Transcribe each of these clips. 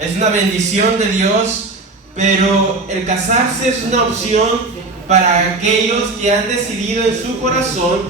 es una bendición de Dios, pero el casarse es una opción para aquellos que han decidido en su corazón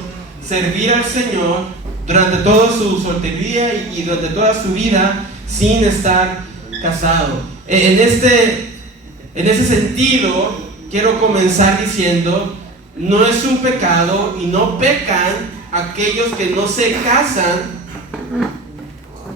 servir al Señor durante toda su soltería y durante toda su vida sin estar casado. En ese sentido, quiero comenzar diciendo, no es un pecado y no pecan aquellos que no se casan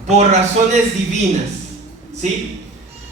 por razones divinas, ¿sí?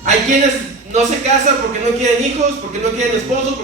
Hay quienes no se casan porque no quieren hijos, porque no quieren esposo,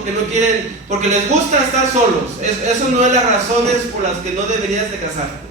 porque les gusta estar solos. Eso no es las razones por las que no deberías de casarte.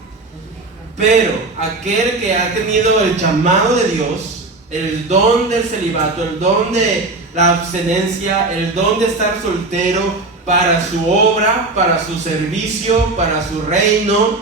Pero aquel que ha tenido el llamado de Dios, el don del celibato, el don de la abstinencia, el don de estar soltero para su obra, para su servicio, para su reino,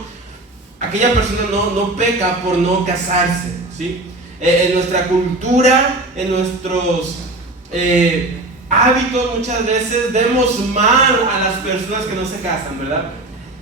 aquella persona no peca por no casarse, ¿sí? En nuestra cultura, en nuestros hábitos, muchas veces vemos mal a las personas que no se casan, ¿verdad?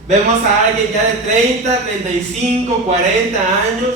Vemos a alguien ya de 30, 35, 40 años.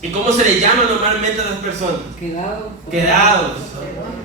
¿Y cómo se le llama normalmente a las personas? Quedados,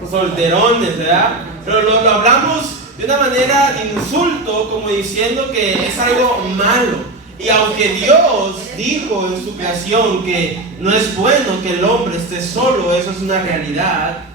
solterones, ¿verdad? Pero lo hablamos de una manera de insulto, como diciendo que es algo malo. Y aunque Dios dijo en su creación que no es bueno que el hombre esté solo, eso es una realidad.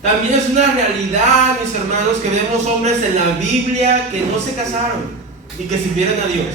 También es una realidad, mis hermanos, que vemos hombres en la Biblia que no se casaron y que sirvieron a Dios.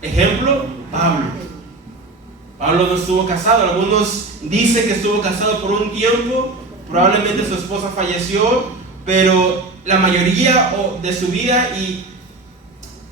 Ejemplo, Pablo. Pablo no estuvo casado. Algunos dicen que estuvo casado por un tiempo, probablemente su esposa falleció, pero la mayoría de su vida y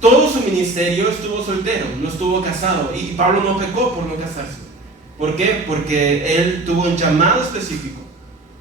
todo su ministerio estuvo soltero, no estuvo casado. Y Pablo no pecó por no casarse. ¿Por qué? Porque él tuvo un llamado específico.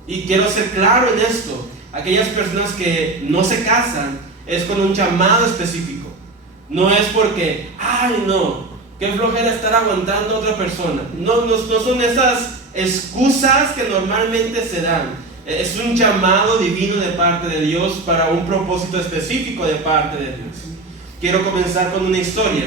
Y quiero ser claro en esto: aquellas personas que no se casan es con un llamado específico. No es porque, ay no, qué flojera estar aguantando a otra persona. No son esas excusas que normalmente se dan. Es un llamado divino de parte de Dios para un propósito específico de parte de Dios. Quiero comenzar con una historia.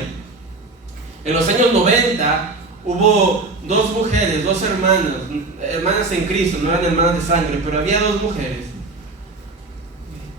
En los años 90 hubo dos mujeres, dos hermanas en Cristo, no eran hermanas de sangre, pero había dos mujeres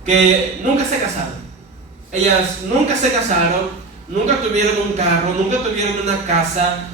que nunca se casaron. Ellas nunca se casaron, nunca tuvieron un carro, nunca tuvieron una casa,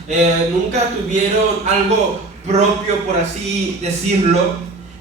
nunca tuvieron algo propio, por así decirlo.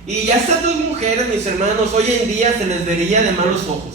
Y a estas dos mujeres, mis hermanos, hoy en día se les vería de malos ojos.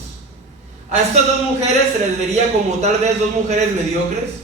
A estas dos mujeres se les vería como tal vez dos mujeres mediocres,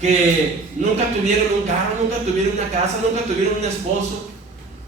que nunca tuvieron un carro, nunca tuvieron una casa, nunca tuvieron un esposo.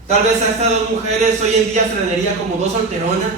Tal vez a estas dos mujeres hoy en día se les vería como dos solteronas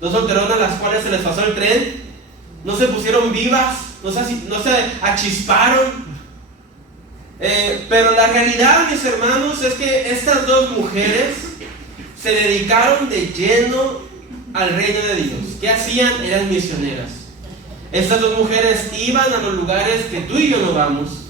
a las cuales se les pasó el tren, no se pusieron vivas, no se achisparon. Pero la realidad, mis hermanos, es que estas dos mujeres se dedicaron de lleno al reino de Dios. ¿Qué hacían? Eran misioneras. Estas dos mujeres iban a los lugares que tú y yo no vamos,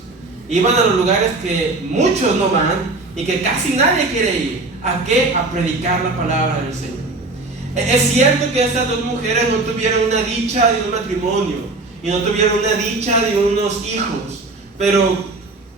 iban a los lugares que muchos no van y que casi nadie quiere ir. ¿A qué? A predicar la palabra del Señor. Es cierto que estas dos mujeres no tuvieron una dicha de un matrimonio y no tuvieron una dicha de unos hijos, pero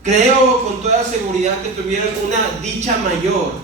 creo con toda seguridad que tuvieron una dicha mayor,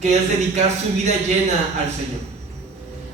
que es dedicar su vida llena al Señor.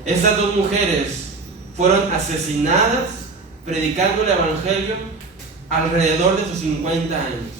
Estas dos mujeres fueron asesinadas predicando el evangelio alrededor de sus 50 años.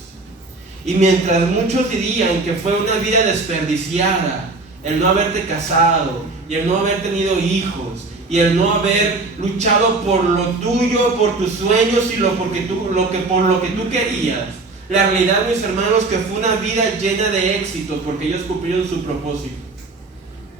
Y mientras muchos dirían que fue una vida desperdiciada el no haberte casado y el no haber tenido hijos y el no haber luchado por lo tuyo, por tus sueños y por lo que tú querías, la realidad, mis hermanos, que fue una vida llena de éxito, porque ellos cumplieron su propósito,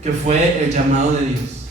que fue el llamado de Dios.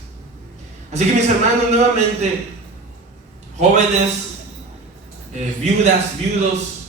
Así que, mis hermanos, nuevamente, jóvenes, viudas, viudos,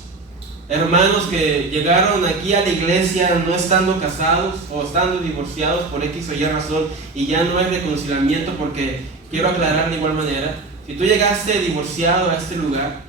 hermanos que llegaron aquí a la iglesia no estando casados o estando divorciados por X o Y razón y ya no hay reconciliamiento, porque quiero aclarar de igual manera, si tú llegaste divorciado a este lugar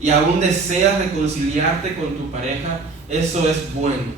y aún deseas reconciliarte con tu pareja, eso es bueno.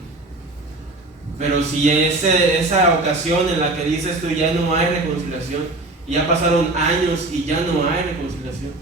Pero si esa ocasión en la que dices tú ya no hay reconciliación, y ya pasaron años y ya no hay reconciliación,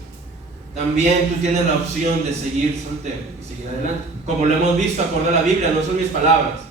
también tú tienes la opción de seguir soltero y seguir adelante. Como lo hemos visto, acorde a la Biblia, no son mis palabras,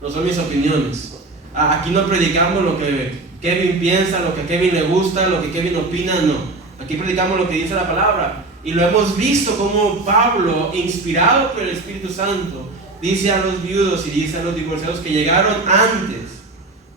no son mis opiniones. Aquí no predicamos lo que Kevin piensa, lo que a Kevin le gusta, lo que Kevin opina, no. Aquí predicamos lo que dice la palabra. Y lo hemos visto como Pablo, inspirado por el Espíritu Santo, dice a los viudos y dice a los divorciados que llegaron antes,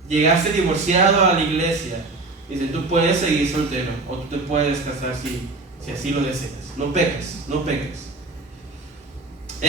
llegaste divorciado a la iglesia, dice, tú puedes seguir soltero o tú te puedes casar si así lo deseas. No peques, no peques.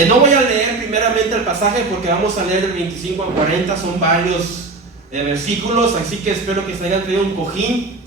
No voy a leer primeramente el pasaje porque vamos a leer del 25 a 40, son varios versículos, así que espero que se hayan traído un cojín,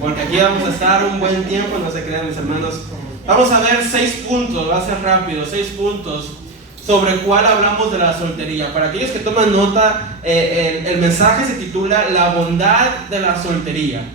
porque aquí vamos a estar un buen tiempo, no se crean mis hermanos. Vamos a ver 6 puntos, va a ser rápido, 6 puntos sobre cuál hablamos de la soltería. Para aquellos que toman nota, el mensaje se titula La bondad de la soltería.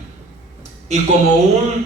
Y como un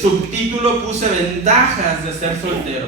subtítulo puse ventajas de ser soltero.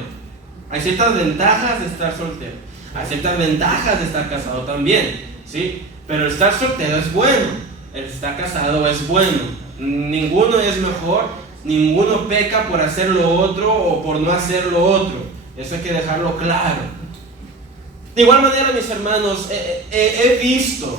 Hay ciertas ventajas de estar soltero. Hay ciertas ventajas de estar casado también, ¿sí? Pero el estar soltero es bueno. El estar casado es bueno. Ninguno es mejor. Ninguno peca por hacer lo otro o por no hacer lo otro. Eso hay que dejarlo claro. De igual manera, mis hermanos, he visto,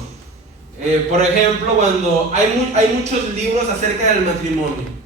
por ejemplo, cuando hay muchos libros acerca del matrimonio.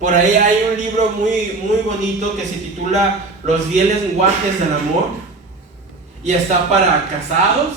Por ahí hay un libro muy, muy bonito que se titula Los 10 lenguajes del amor. Y está para casados,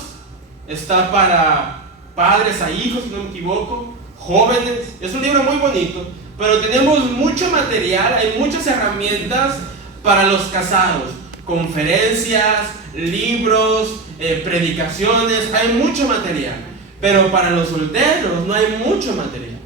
está para padres a hijos, si no me equivoco, jóvenes. Es un libro muy bonito. Pero tenemos mucho material, hay muchas herramientas para los casados. Conferencias, libros, predicaciones, hay mucho material. Pero para los solteros no hay mucho material.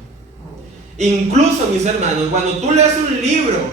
Incluso, mis hermanos, cuando tú lees un libro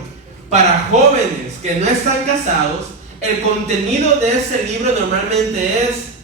para jóvenes que no están casados, el contenido de ese libro normalmente es: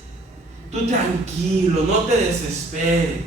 tú tranquilo, no te desesperes,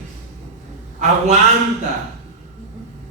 aguanta.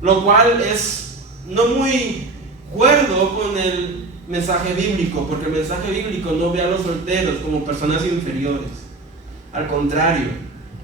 Lo cual es no muy cuerdo con el mensaje bíblico, porque el mensaje bíblico no ve a los solteros como personas inferiores. Al contrario,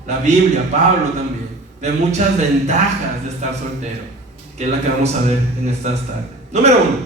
la Biblia, Pablo también, ve muchas ventajas de estar soltero, que es la que vamos a ver en estas tardes. Número 1,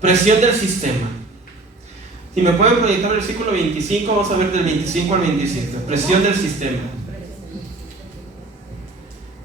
presión del sistema. Si me pueden proyectar el versículo 25, vamos a ver del 25 al 27. Presión del sistema.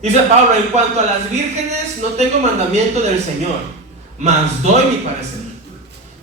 Dice Pablo: en cuanto a las vírgenes, no tengo mandamiento del Señor, mas doy mi parecer.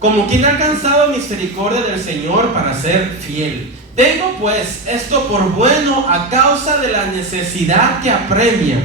Como quien ha alcanzado misericordia del Señor para ser fiel. Tengo pues esto por bueno a causa de la necesidad que apremia,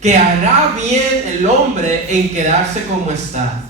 que hará bien el hombre en quedarse como está.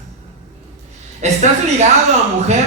¿Estás ligado a mujer?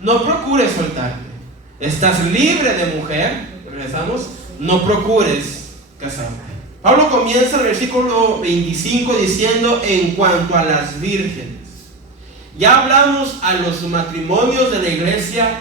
No procures soltarte. ¿Estás libre de mujer? Regresamos. No procures casarte. Pablo comienza el versículo 25 diciendo: en cuanto a las vírgenes. Ya hablamos a los matrimonios de la iglesia,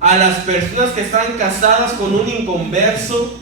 a las personas que están casadas con un inconverso,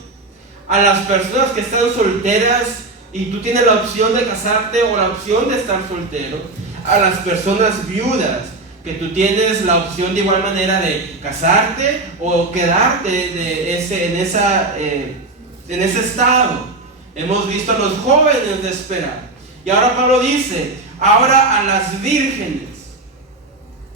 a las personas que están solteras y tú tienes la opción de casarte o la opción de estar soltero, a las personas viudas, que tú tienes la opción de igual manera de casarte o quedarte en ese estado. Hemos visto a los jóvenes de esperar. Y ahora Pablo dice: ahora a las vírgenes.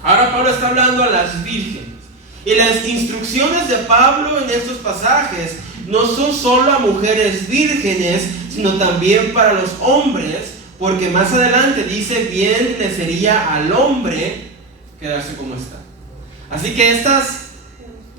Ahora Pablo está hablando a las vírgenes. Y las instrucciones de Pablo en estos pasajes no son solo a mujeres vírgenes, sino también para los hombres, porque más adelante dice: bien le sería al hombre quedarse como está. Así que estas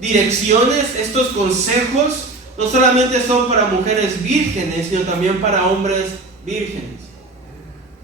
direcciones, estos consejos, no solamente son para mujeres vírgenes, sino también para hombres vírgenes.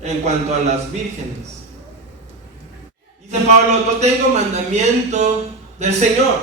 En cuanto a las vírgenes, dice Pablo: no tengo mandamiento del Señor.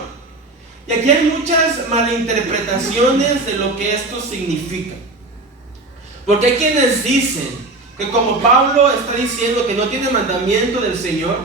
Y aquí hay muchas malinterpretaciones de lo que esto significa. Porque hay quienes dicen que como Pablo está diciendo que no tiene mandamiento del Señor,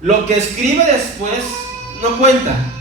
lo que escribe después no cuenta.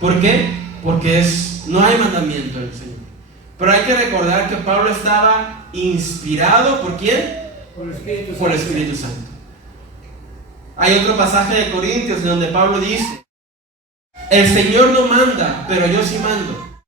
¿Por qué? Porque no hay mandamiento del Señor. Pero hay que recordar que Pablo estaba inspirado ¿por quién? Por el Espíritu Santo. Hay otro pasaje de Corintios donde Pablo dice: el Señor no manda, pero yo sí mando.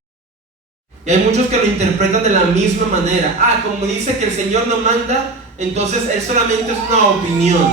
Y hay muchos que lo interpretan de la misma manera. Como dice que el Señor no manda, entonces él solamente es una opinión.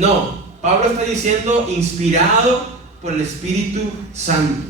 No, Pablo está diciendo inspirado por el Espíritu Santo.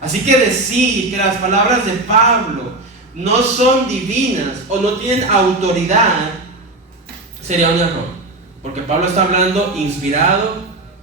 Así que decir que las palabras de Pablo no son divinas o no tienen autoridad sería un error, porque Pablo está hablando inspirado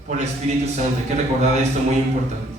por el Espíritu Santo. Hay que recordar esto, muy importante.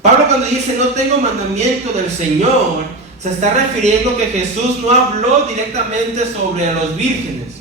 Pablo, cuando dice no tengo mandamiento del Señor, se está refiriendo que Jesús no habló directamente sobre los vírgenes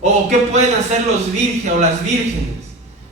o qué pueden hacer los vírgenes o las vírgenes.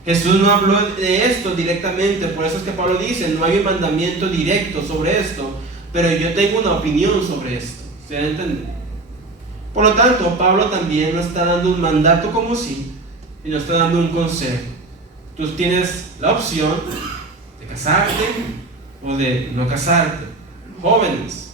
Jesús no habló de esto directamente. Por eso es que Pablo dice no hay un mandamiento directo sobre esto, pero yo tengo una opinión sobre esto. ¿Se va a entender? Por lo tanto, Pablo también no está dando un mandato como sí, y no está dando un consejo. Tú tienes la opción de casarte o de no casarte. Jóvenes,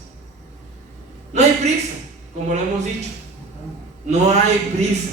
no hay prisa, como lo hemos dicho. No hay prisa.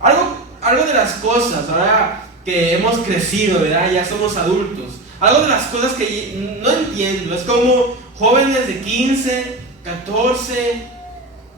Algo de las cosas, ahora que hemos crecido, ¿verdad? Ya somos adultos. Algo de las cosas que no entiendo es como jóvenes de 15, 14,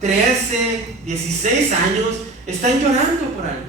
13, 16 años están llorando por algo.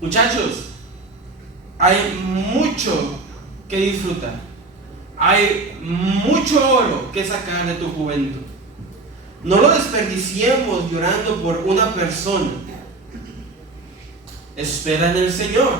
Muchachos, hay mucho que disfrutar. Hay mucho oro que sacar de tu juventud. No lo desperdiciemos llorando por una persona. Espera en el Señor.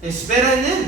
Espera en Él.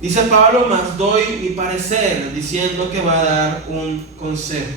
Dice Pablo, mas doy mi parecer, diciendo que va a dar un consejo.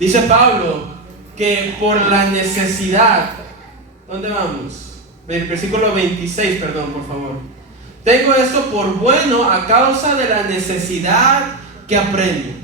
Dice Pablo que por la necesidad, ¿dónde vamos? Versículo 26, perdón, por favor. Tengo esto por bueno a causa de la necesidad que apremia.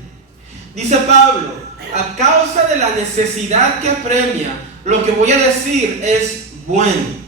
Dice Pablo, a causa de la necesidad que apremia, lo que voy a decir es bueno.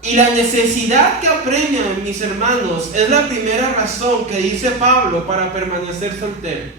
Y la necesidad que apremia, mis hermanos, es la primera razón que dice Pablo para permanecer soltero.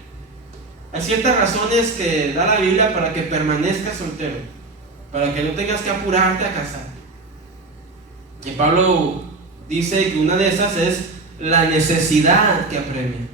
Hay ciertas razones que da la Biblia para que permanezcas soltero, para que no tengas que apurarte a casar. Y Pablo dice que una de esas es la necesidad que apremia.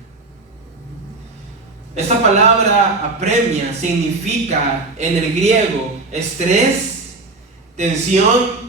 Esta palabra apremia significa en el griego estrés, tensión,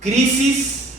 crisis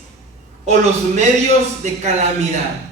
o los medios de calamidad,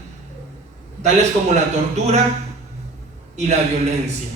tales como la tortura y la violencia.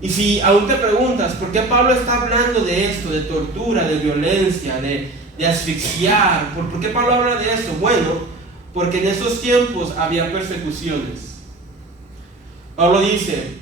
Y si aún te preguntas por qué Pablo está hablando de esto, de tortura, de violencia, de asfixiar, ¿por qué Pablo habla de esto? Bueno, porque en esos tiempos había persecuciones. Pablo dice,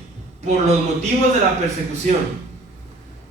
por los motivos de la persecución,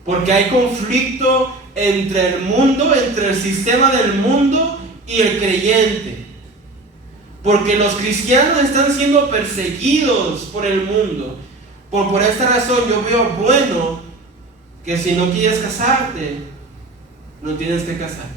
porque hay conflicto entre el mundo, entre el sistema del mundo y el creyente, porque los cristianos están siendo perseguidos por el mundo. Por esta razón yo veo bueno que si no quieres casarte, no tienes que casar,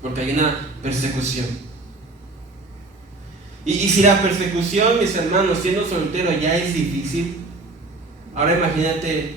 porque hay una persecución. Y si la persecución, mis hermanos, siendo soltero ya es difícil, ahora imagínate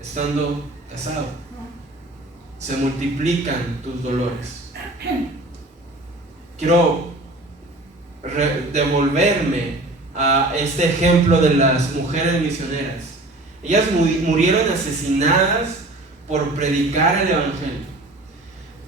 estando casado. Se multiplican tus dolores. Quiero devolverme a este ejemplo de las mujeres misioneras. Ellas murieron asesinadas por predicar el Evangelio.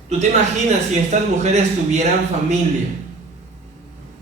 ¿Tú te imaginas si estas mujeres tuvieran familia?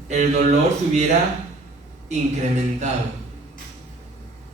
El dolor se hubiera incrementado.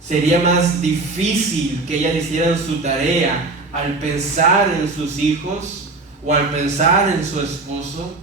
Sería más difícil que ellas hicieran su tarea al pensar en sus hijos o al pensar en su esposo.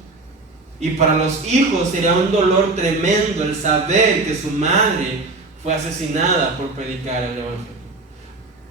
Y para los hijos sería un dolor tremendo el saber que su madre fue asesinada por predicar el Evangelio.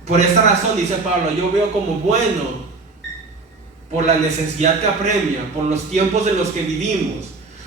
Por esta razón, dice Pablo, yo veo como bueno, por la necesidad que apremia, por los tiempos en los que vivimos,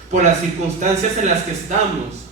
por las circunstancias en las que estamos.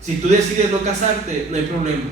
Si tú decides no casarte, no hay problema.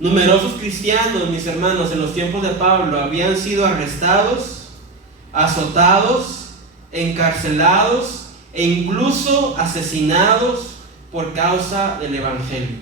Numerosos cristianos, mis hermanos, en los tiempos de Pablo habían sido arrestados, azotados, encarcelados e incluso asesinados por causa del Evangelio.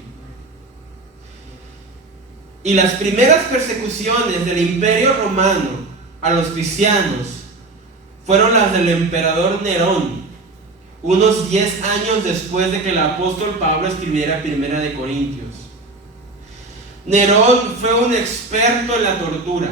Y las primeras persecuciones del Imperio Romano a los cristianos fueron las del emperador Nerón, unos 10 años después de que el apóstol Pablo escribiera Primera de Corintios. Nerón fue un experto en la tortura.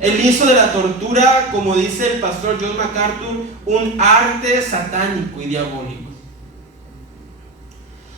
Él hizo de la tortura, como dice el pastor John MacArthur, un arte satánico y diabólico.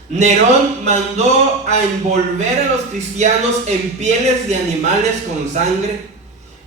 Nerón mandó a envolver a los cristianos en pieles de animales con sangre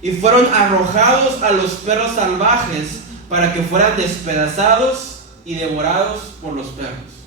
y fueron arrojados a los perros salvajes para que fueran despedazados y devorados por los perros.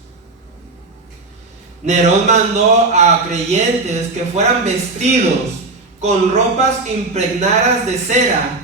Nerón mandó a creyentes que fueran vestidos con ropas impregnadas de cera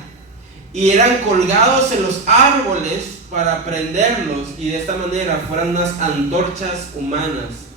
y eran colgados en los árboles para prenderlos, y de esta manera fueran unas antorchas humanas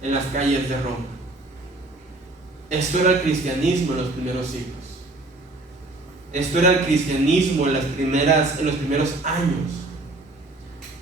en las calles de Roma. Esto era el cristianismo en los primeros siglos. Esto era el cristianismo en los primeros años.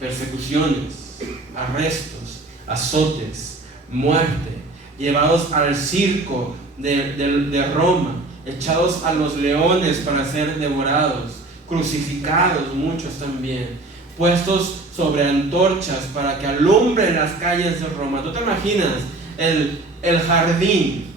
Persecuciones, arrestos, azotes, muerte, llevados al circo de Roma, echados a los leones para ser devorados, crucificados muchos también, puestos sobre antorchas para que alumbren las calles de Roma. ¿Tú te imaginas el jardín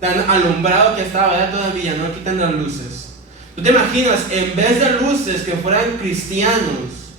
tan alumbrado que estaba ya todavía, no quitan las luces? ¿Tú te imaginas, en vez de luces, que fueran cristianos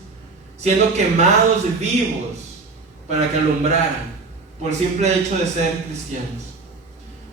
siendo quemados vivos para que alumbraran por el simple hecho de ser cristianos?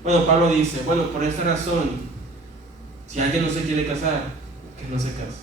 Bueno, Pablo dice, bueno, por esta razón, si alguien no se quiere casar, que no se case.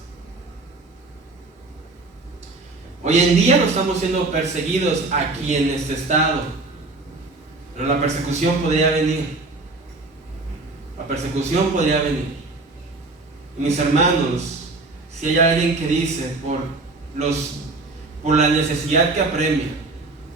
Hoy en día no estamos siendo perseguidos aquí en este estado, pero la persecución podría venir. La persecución podría venir. Y mis hermanos, si hay alguien que dice por la necesidad que apremia,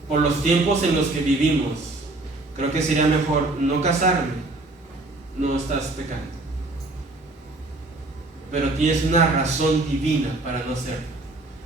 por los tiempos en los que vivimos, creo que sería mejor no casarme, no estás pecando. Pero tienes una razón divina para no hacerlo.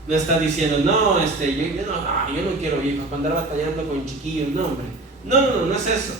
No estás diciendo, no, yo no quiero hijos para andar batallando con chiquillos, no, hombre. No es eso.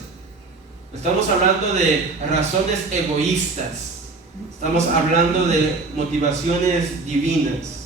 Estamos hablando de razones egoístas. Estamos hablando de motivaciones divinas.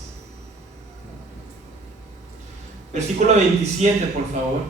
Versículo 27, por favor.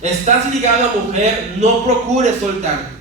Estás ligado a mujer, no procures soltarte.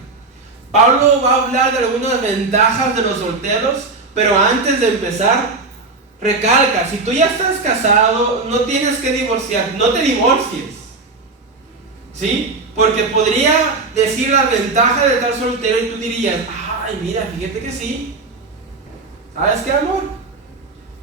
Pablo va a hablar de algunas ventajas de los solteros, pero antes de empezar, recalca, si tú ya estás casado, no tienes que divorciar, no te divorcies, ¿sí? Porque podría decir la ventaja de estar soltero y tú dirías, ay, mira, fíjate que sí, ¿sabes qué, amor?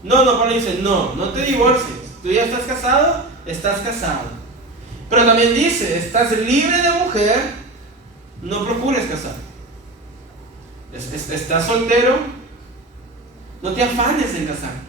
No, Pablo dice, no te divorcies, tú ya estás casado, pero también dice, estás libre de mujer, no procures casar. Estás soltero, no te afanes en casarte.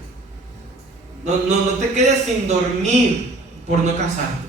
No te quedes sin dormir por no casarte.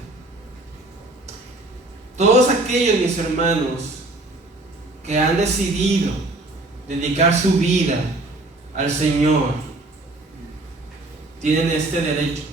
Todos aquellos, mis hermanos, que han decidido dedicar su vida al Señor, tienen este derecho.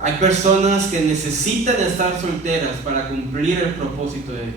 Hay personas que necesitan estar solteras para cumplir el propósito de Dios.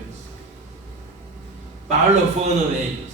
Pablo fue uno de ellos.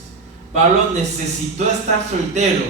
Pablo necesitó estar soltero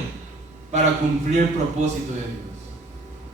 para cumplir el propósito de Dios,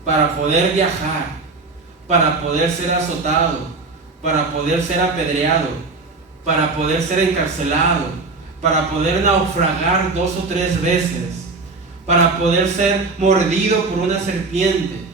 para poder viajar, para poder ser azotado, para poder ser apedreado, para poder ser encarcelado, para poder naufragar 2 o 3 veces, para poder ser mordido por una serpiente,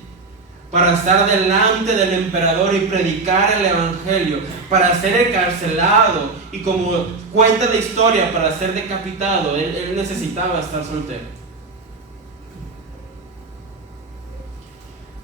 para estar delante del emperador y predicar el evangelio, para ser encarcelado y, como cuenta la historia, para ser decapitado. Él necesitaba estar soltero.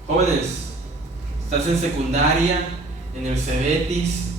Jóvenes, estás en secundaria, en el Cebetis,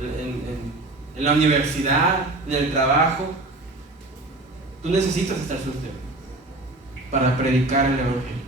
en la universidad, en el trabajo. Tú necesitas estar soltero para predicar el evangelio.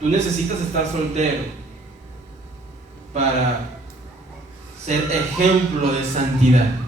Tú necesitas estar soltero para ser ejemplo de santidad.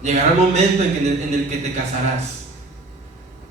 Llegará el momento en el que te casarás.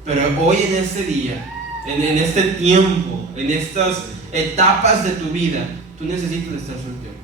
Pero hoy, en este día, en este tiempo, en estas etapas de tu vida, tú necesitas estar soltero.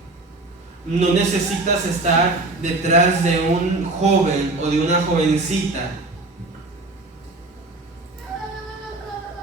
No necesitas estar detrás de un joven o de una jovencita.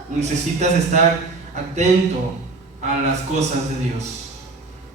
Necesitas estar atento a las cosas de Dios.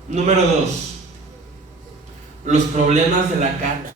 Número 2. Los problemas de la carne.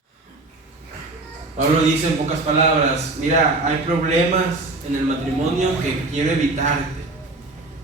Pablo dice en pocas palabras, mira, hay problemas en el matrimonio que quiero evitarte.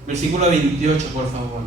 Versículo 28, por favor.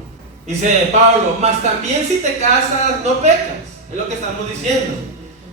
Dice Pablo, mas también si te casas, no pecas. Es lo que estamos diciendo.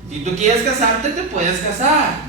Si tú quieres casarte, te puedes casar.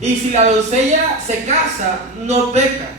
Y si la doncella se casa, no peca.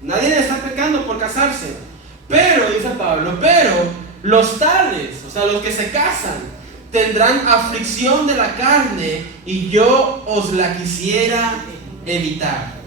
Nadie está pecando por casarse. Pero, dice Pablo, pero los tales, o sea, los que se casan, tendrán aflicción de la carne y yo os la quisiera evitar.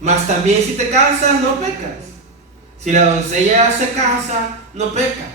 Mas también si te casas, no pecas. Si la doncella se casa, no peca.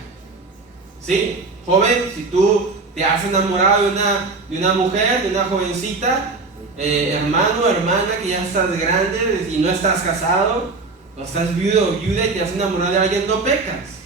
¿Sí? Joven, si tú te has enamorado de una mujer, de una jovencita, hermano, hermana, que ya estás grande y no estás casado, o estás viudo o viuda y te has enamorado de alguien, no pecas.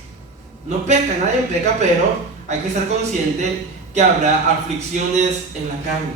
No peca, nadie peca, pero hay que estar consciente que habrá aflicciones en la carne.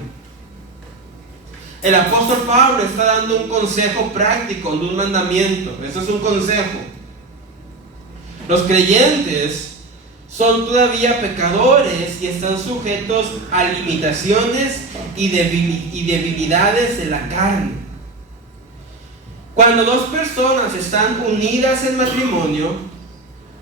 El apóstol Pablo está dando un consejo práctico, no un mandamiento. Eso es un consejo. Los creyentes son todavía pecadores y están sujetos a limitaciones y debilidades de la carne. Cuando dos personas están unidas en matrimonio,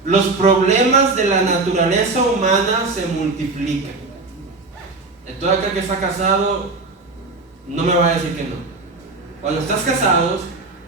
los problemas de la naturaleza humana se multiplican. Todo aquel que está casado no me va a decir que no. Cuando estás casados,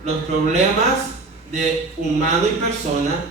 los problemas de humano y persona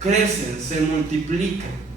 crecen, se multiplican.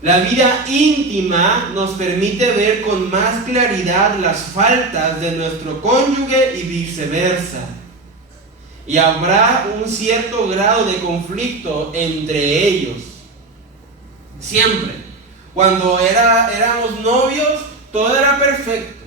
La vida íntima nos permite ver con más claridad las faltas de nuestro cónyuge y viceversa. Y habrá un cierto grado de conflicto entre ellos. Siempre. Cuando éramos novios, todo era perfecto.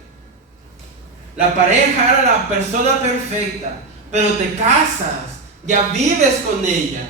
La pareja era la persona perfecta. Pero te casas, ya vives con ella.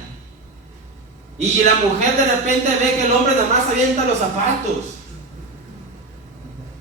Y la mujer de repente ve que el hombre nada más avienta los zapatos,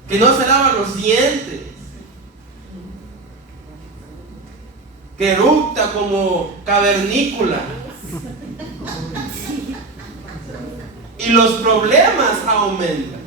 que no se lava los dientes, que eructa como cavernícola. Y los problemas aumentan.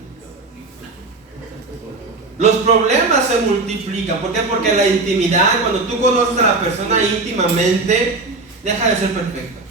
Los problemas se multiplican. ¿Por qué? Porque la intimidad, cuando tú conoces a la persona íntimamente, deja de ser perfecta.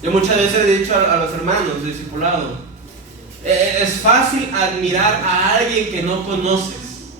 Yo muchas veces he dicho a los hermanos de discipulado, es fácil admirar a alguien que no conoces.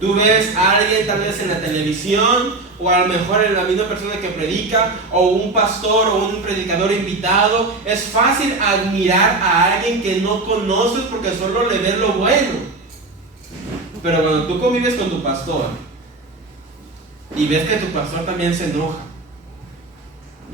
Tú ves a alguien tal vez en la televisión, o a lo mejor en la misma persona que predica, o un pastor o un predicador invitado. Es fácil admirar a alguien que no conoces porque solo le ves lo bueno. Pero cuando tú convives con tu pastor y ves que tu pastor también se enoja,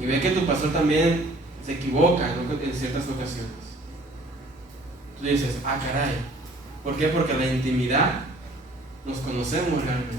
y ves que tu pastor también se equivoca en ciertas ocasiones, tú dices, caray. ¿Por qué? Porque la intimidad nos conocemos realmente.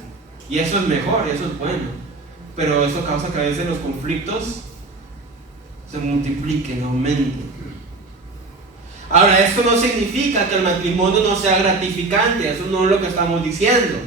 Y eso es mejor, eso es bueno. Pero eso causa que a veces los conflictos se multipliquen, aumenten. Ahora, esto no significa que el matrimonio no sea gratificante. Eso no es lo que estamos diciendo.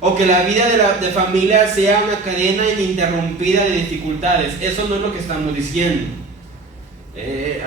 O que la vida de familia sea una cadena ininterrumpida de dificultades. Eso no es lo que estamos diciendo.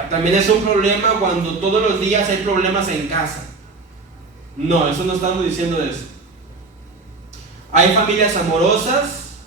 También es un problema cuando todos los días hay problemas en casa. No, eso no estamos diciendo eso. Hay familias amorosas,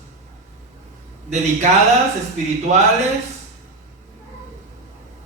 dedicadas, espirituales,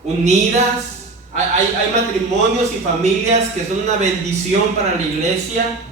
unidas. Hay matrimonios y familias que son una bendición para la iglesia.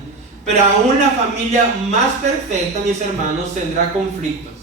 Pero aún la familia más perfecta, mis hermanos, tendrá conflictos.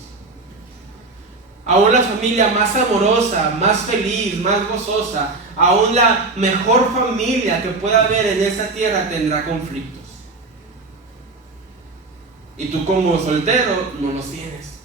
Aún la familia más amorosa, más feliz, más gozosa, aún la mejor familia que pueda haber en esta tierra tendrá conflictos. Y tú como soltero no los tienes.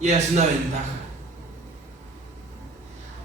Y es una ventaja.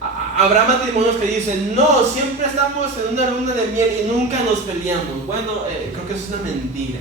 Habrá matrimonios que dicen, no, siempre estamos en una luna de miel y nunca nos peleamos. Bueno, creo que eso es una mentira.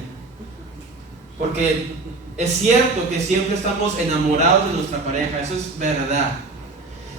Porque es cierto que siempre estamos enamorados de nuestra pareja, eso es verdad.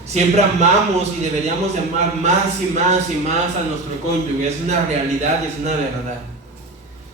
Siempre amamos y deberíamos de amar más y más y más a nuestro cónyuge. Es una realidad y es una verdad.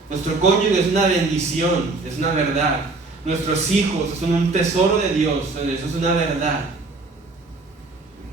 Nuestro cónyuge es una bendición, es una verdad. nuestros hijos son un tesoro de Dios, eso es una verdad.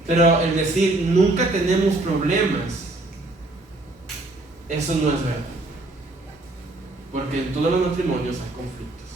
Pero el decir nunca tenemos problemas, eso no es verdad. Porque en todos los matrimonios hay conflictos.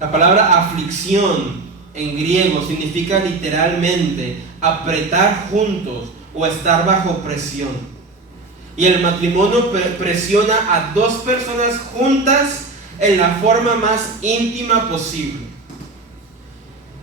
La palabra aflicción en griego significa literalmente apretar juntos o estar bajo presión. Y el matrimonio presiona a dos personas juntas en la forma más íntima posible.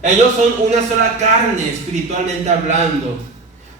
Ellos son una sola carne espiritualmente hablando,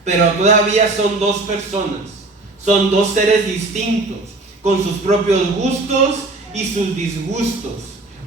pero todavía son dos personas. Son dos seres distintos, con sus propios gustos y sus disgustos,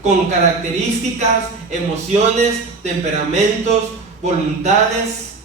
con características, emociones, temperamentos, voluntades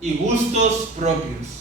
y gustos propios.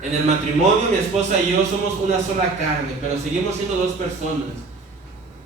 En el matrimonio, mi esposa y yo somos una sola carne, pero seguimos siendo dos personas.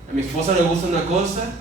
A mi esposa le gusta una cosa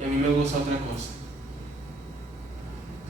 y a mí me gusta otra cosa.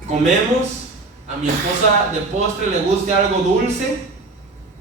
Comemos, a mi esposa de postre le gusta algo dulce,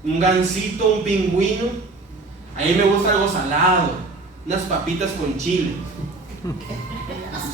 un gansito, un pingüino. A mí me gusta algo salado, unas papitas con chile.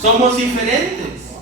Somos diferentes.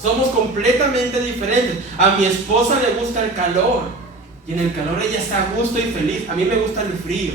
Somos completamente diferentes. A mi esposa le gusta el calor, y en el calor ella está a gusto y feliz. A mí me gusta el frío.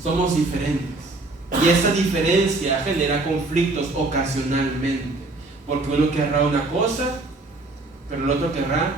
Somos diferentes. Y esa diferencia genera conflictos ocasionalmente. Porque uno querrá una cosa, pero el otro querrá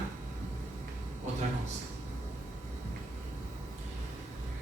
otra cosa.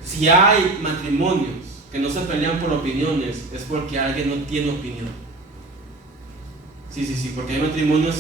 Si hay matrimonios que no se pelean por opiniones, es porque alguien no tiene opinión. Sí, porque hay matrimonios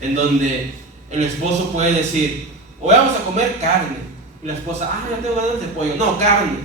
en donde el esposo puede decir: hoy vamos a comer carne. Y la esposa: ya tengo ganas de pollo. No, carne.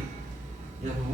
Y la esposa: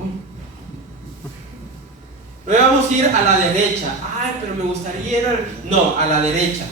hoy vamos a ir a la derecha. Pero me gustaría ir No, a la derecha.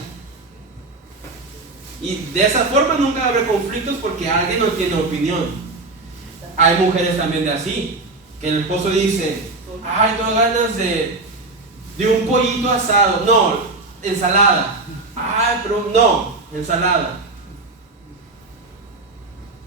Y de esa forma nunca va a haber conflictos porque alguien no tiene opinión. Hay mujeres también de así, que el esposo dice: tengo ganas de un pollito asado. No, ensalada. Pero no, ensalada.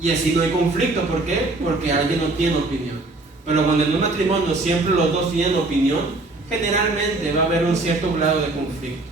Y así no hay conflicto. ¿Por qué? Porque alguien no tiene opinión. Pero cuando en un matrimonio siempre los dos tienen opinión, generalmente va a haber un cierto grado de conflicto.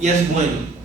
Y es bueno.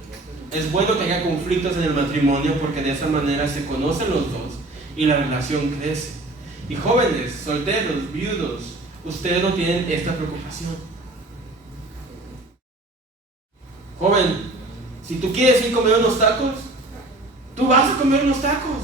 Es bueno que haya conflictos en el matrimonio porque de esa manera se conocen los dos y la relación crece. Y jóvenes, solteros, viudos, ustedes no tienen esta preocupación. Joven, si tú quieres ir a comer unos tacos, tú vas a comer unos tacos.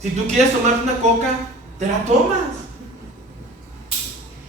Si tú quieres tomarte una coca, te la tomas.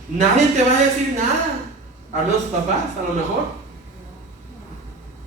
Nadie te va a decir nada, a menos tus papás, a lo mejor.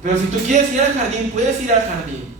Pero si tú quieres ir al jardín, puedes ir al jardín.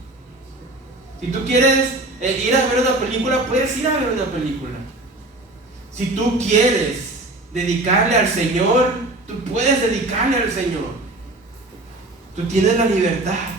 Si tú quieres ir a ver una película, puedes ir a ver una película. Si tú quieres dedicarle al Señor, tú puedes dedicarle al Señor. Tú tienes la libertad.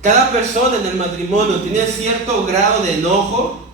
Cada persona en el matrimonio tiene cierto grado de enojo.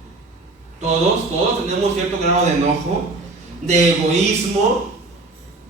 Todos tenemos cierto grado de enojo, de egoísmo,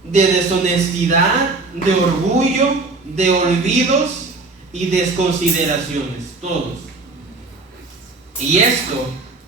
de deshonestidad, de orgullo, de olvidos y desconsideraciones. Todos. Y esto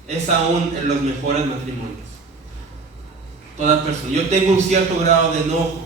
es aún en los mejores matrimonios. Toda persona. Yo tengo un cierto grado de enojo.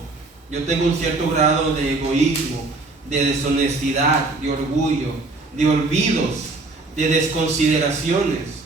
Yo tengo un cierto grado de egoísmo, de deshonestidad, de orgullo, de olvidos, de desconsideraciones.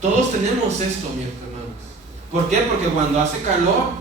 Todos tenemos esto, mis hermanos. ¿Por qué? Porque cuando hace calor,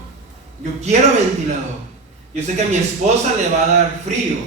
yo quiero ventilador. Yo sé que a mi esposa le va a dar frío.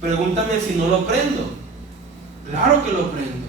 Pregúntame si no lo prendo. Claro que lo prendo.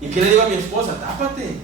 ¿Y qué le digo a mi esposa? Tápate.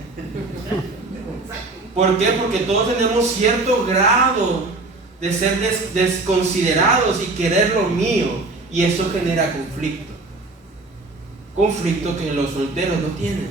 ¿Por qué? Porque todos tenemos cierto grado de ser desconsiderados y querer lo mío. Y eso genera conflicto. Conflicto que los solteros no tienen.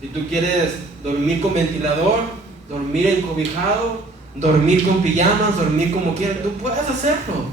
Si tú quieres dormir con ventilador, dormir encobijado, dormir con pijamas, dormir como quieras, tú puedes hacerlo.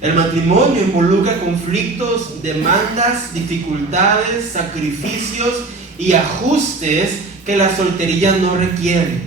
El matrimonio involucra conflictos, demandas, dificultades, sacrificios y ajustes que la soltería no requiere.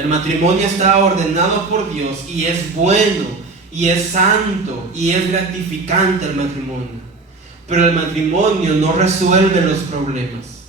El matrimonio está ordenado por Dios y es bueno, y es santo, y es gratificante el matrimonio. Pero el matrimonio no resuelve los problemas.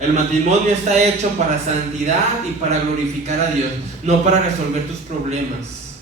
El matrimonio está hecho para santidad y para glorificar a Dios, no para resolver tus problemas.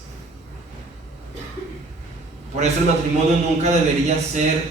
Por eso el matrimonio nunca debería ser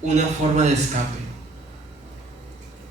una forma de escape.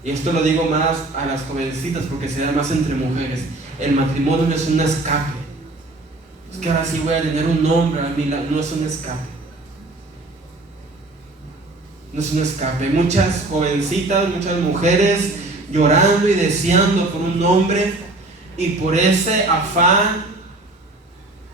Y esto lo digo más a las jovencitas porque se da más entre mujeres. El matrimonio no es un escape. Es que ahora sí voy a tener un hombre a mi lado. No es un escape. No es un escape. Hay muchas jovencitas, muchas mujeres llorando y deseando por un hombre, y por ese afán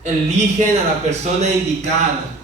eligen a la persona indicada,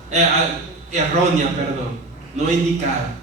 errónea, no indicada.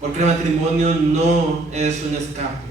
Porque el matrimonio no es un escape.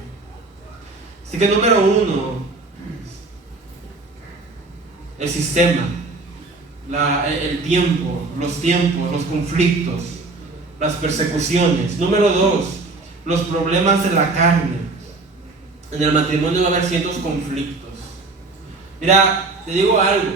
Así que número 1, el sistema, el tiempo, los conflictos, las persecuciones. Número 2, los problemas de la carne. En el matrimonio va a haber ciertos conflictos. Mira, te digo algo.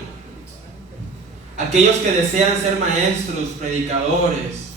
Aquellos que desean ser maestros, predicadores,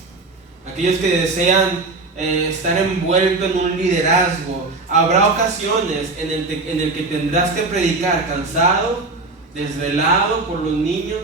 aquellos que desean estar envuelto en un liderazgo, habrá ocasiones en el que tendrás que predicar cansado, desvelado por los niños.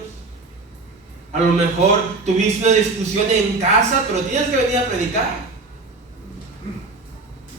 A lo mejor tuviste una discusión en casa, pero tienes que venir a predicar.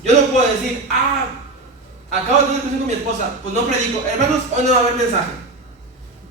Yo no puedo decir, acabo de tener discusión con mi esposa, pues no predico. Hermanos, hoy no va a haber mensaje.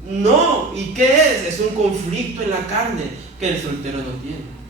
No, ¿y qué es? Es un conflicto en la carne que el soltero no tiene.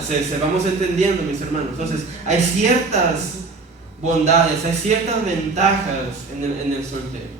Se vamos entendiendo, mis hermanos. Entonces, hay ciertas bondades, hay ciertas ventajas en el soltero.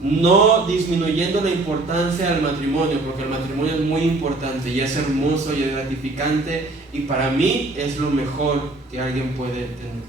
No disminuyendo la importancia del matrimonio, porque el matrimonio es muy importante y es hermoso y es gratificante, y para mí es lo mejor que alguien puede tener.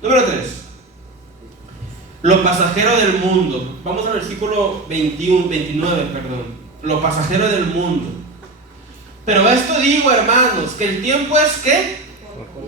Número 3. Lo pasajero del mundo. Vamos al versículo 29. Lo pasajero del mundo. Pero esto digo, hermanos, que el tiempo es ¿qué?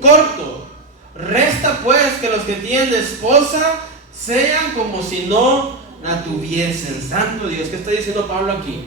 Corto. Resta pues que los que tienen esposa sean como si no la tuviesen. Santo Dios, ¿qué está diciendo Pablo aquí?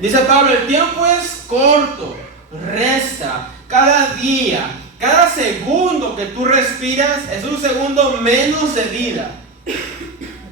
Dice Pablo, el tiempo es corto. Resta. Cada día, cada segundo que tú respiras es un segundo menos de vida.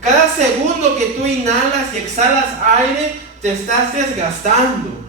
Cada segundo que tú inhalas y exhalas aire, te estás desgastando.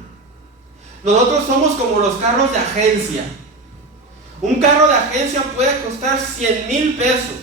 Nosotros somos como los carros de agencia. Un carro de agencia puede costar 100,000 pesos,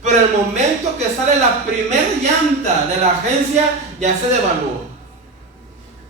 pero el momento que sale la primer llanta de la agencia, ya se devaluó.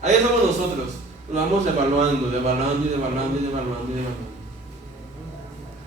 Ahí somos nosotros. Lo vamos devaluando.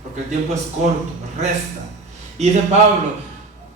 Porque el tiempo es corto, resta. Y dice Pablo,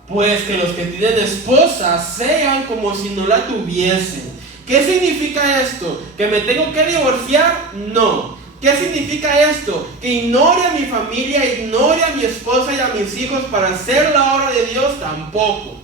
pues que los que tienen esposa sean como si no la tuviesen. ¿Qué significa esto? ¿Que me tengo que divorciar? No. ¿Qué significa esto? Que ignore a mi familia, ignore a mi esposa y a mis hijos para hacer la obra de Dios. Tampoco.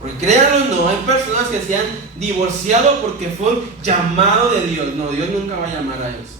Porque créanlo o no, hay personas que se han divorciado porque fue un llamado de Dios. No, Dios nunca va a llamar a eso.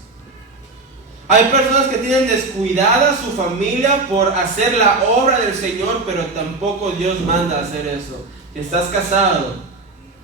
Hay personas que tienen descuidada su familia por hacer la obra del Señor, pero tampoco Dios manda a hacer eso. Si estás casado,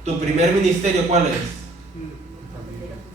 tu primer ministerio, ¿cuál es?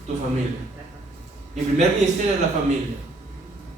Tu familia. Mi primer ministerio es la familia.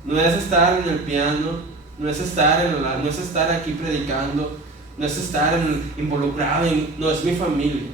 No es estar en el piano, no es estar aquí predicando, no es estar involucrado no, es mi familia.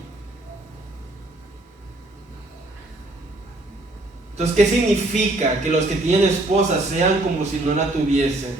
Entonces, ¿qué significa que los que tienen esposa sean como si no la tuviesen?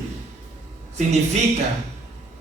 Significa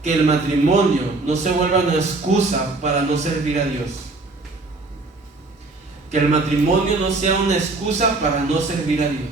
que el matrimonio no se vuelva una excusa para no servir a Dios. Que el matrimonio no sea una excusa para no servir a Dios.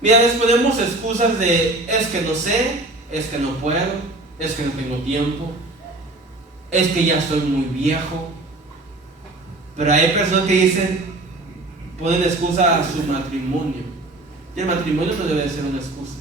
Mira, les ponemos excusas de es que no sé, es que no puedo, es que no tengo tiempo, es que ya estoy muy viejo. Pero hay personas que ponen excusa a su matrimonio. Y el matrimonio no debe ser una excusa.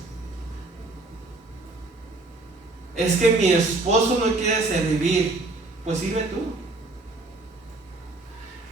Es que mi esposo no quiere servir, pues sirve tú.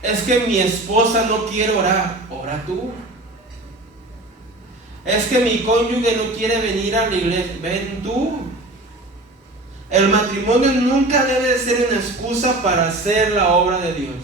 Es que mi esposa no quiere orar, ora tú. Es que mi cónyuge no quiere venir a la iglesia. Ven tú. El matrimonio nunca debe de ser una excusa para hacer la obra de Dios.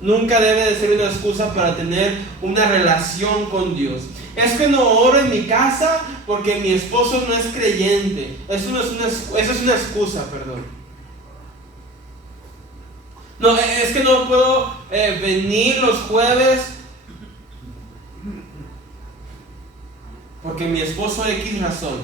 Nunca debe de ser una excusa para tener una relación con Dios. Es que no oro en mi casa porque mi esposo no es creyente. Eso es una excusa, perdón. No, es que no puedo venir los jueves porque mi esposo X razón.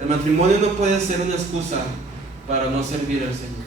El matrimonio no puede ser una excusa para no servir al Señor.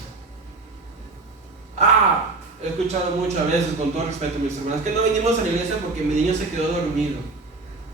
He escuchado muchas veces, con todo respeto, mis hermanos, que no vinimos a la iglesia porque mi niño se quedó dormido.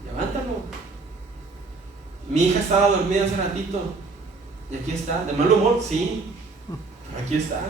Levántalo. Mi hija estaba dormida hace ratito y aquí está. ¿De mal humor? Sí, pero aquí está.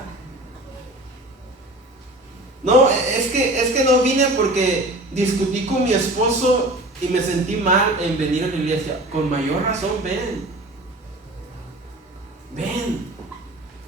No, es que no vine porque discutí con mi esposo y me sentí mal en venir a la iglesia. Con mayor razón, ven.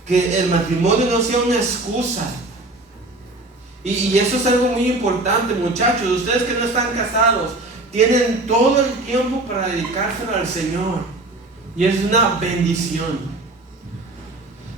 Que el matrimonio no sea una excusa. Y eso es algo muy importante, muchachos. Ustedes que no están casados tienen todo el tiempo para dedicárselo al Señor, y es una bendición.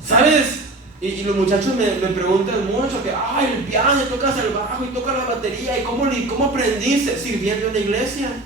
¿Sabes? Y los muchachos me preguntan mucho que, el piano, tocas el bajo y tocas la batería, ¿y cómo aprendiste? Sirviendo en la iglesia.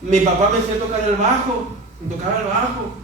Mi papá me enseñó a tocar el bajo, y tocaba el bajo,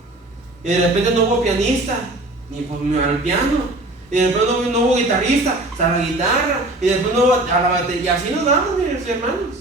y de repente no hubo pianista, ni pues al piano. Y después no hubo guitarrista, o sea, la guitarra, y después no hubo a la batería, y así nos vamos, mis hermanos.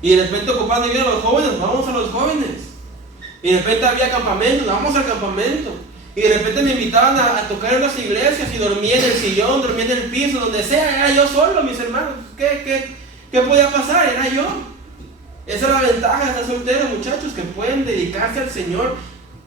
Y de repente ocupaban de ir a los jóvenes, vamos a los jóvenes. Y de repente había campamento, vamos al campamento. Y de repente me invitaban a tocar en las iglesias, y dormía en el sillón, dormía en el piso, donde sea, era yo solo, mis hermanos. ¿Qué podía pasar? Era yo. Esa es la ventaja de estar solteros, muchachos, que pueden dedicarse al Señor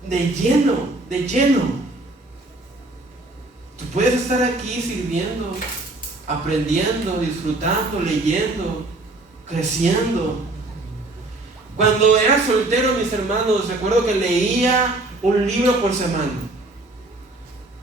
de lleno. Tú puedes estar aquí sirviendo, aprendiendo, disfrutando, leyendo, creciendo. Cuando era soltero, mis hermanos, recuerdo que leía un libro por semana.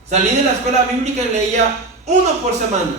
Salí de la escuela bíblica y leía uno por semana.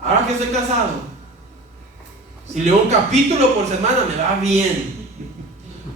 Ahora que estoy casado, si leo un capítulo por semana me va bien.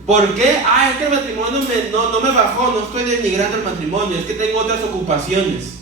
¿Por qué? Es que el matrimonio no me bajó, no estoy denigrando el matrimonio, es que tengo otras ocupaciones.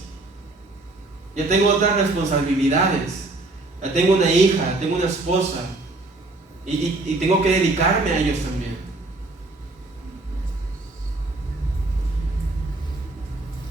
Ya tengo otras responsabilidades. Ya tengo una hija, tengo una esposa. Y tengo que dedicarme a ellos también.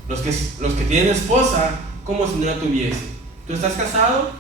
Los que tienen esposa, como si no la tuviese. ¿Tú estás casado?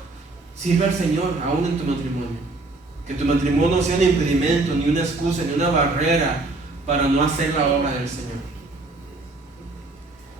Sirve al Señor aún en tu matrimonio. Que tu matrimonio no sea un impedimento, ni una excusa, ni una barrera para no hacer la obra del Señor.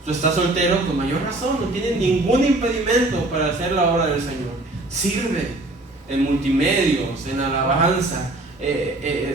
Tú estás soltero, con mayor razón, no tienes ningún impedimento para hacer la obra del Señor. Sirve en multimedios, en alabanza,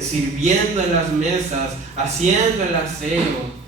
sirviendo en las mesas, haciendo el aseo,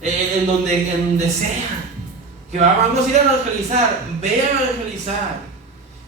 en donde sea. Que vamos a ir a evangelizar, ve a evangelizar.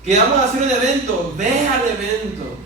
Que vamos a hacer un evento, ve al evento.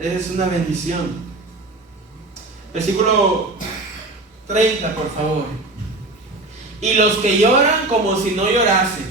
Es una bendición. Versículo 30, por favor. Y los que lloran como si no llorasen,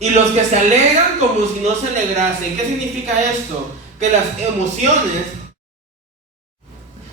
y los que se alegran como si no se alegrasen. ¿Qué significa esto? Que las emociones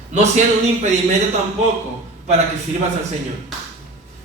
no sean un impedimento tampoco para que sirvas al Señor.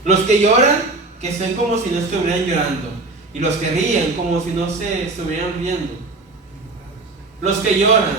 Los que lloran, que estén como si no estuvieran llorando, y los que ríen como si no se estuvieran riendo. Los que lloran,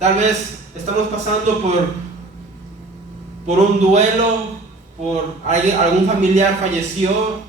tal vez estamos pasando por un duelo, por algún familiar falleció.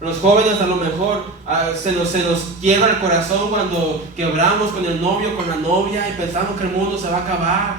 Los jóvenes a lo mejor se nos quiebra el corazón cuando quebramos con el novio, con la novia, y pensamos que el mundo se va a acabar.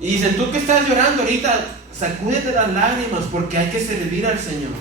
Y dicen, tú que estás llorando ahorita, sacúdete las lágrimas, porque hay que servir al Señor.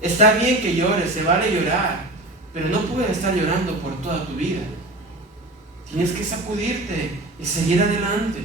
Está bien que llores, se vale llorar, pero no puedes estar llorando por toda tu vida. Tienes que sacudirte y seguir adelante.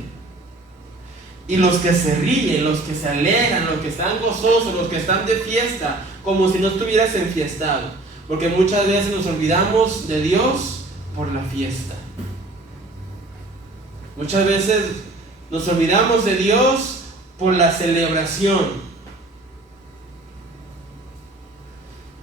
Y los que se ríen, los que se alegran, los que están gozosos, los que están de fiesta, como si no estuvieras enfiestado. Porque muchas veces nos olvidamos de Dios por la fiesta. Muchas veces nos olvidamos de Dios por la celebración.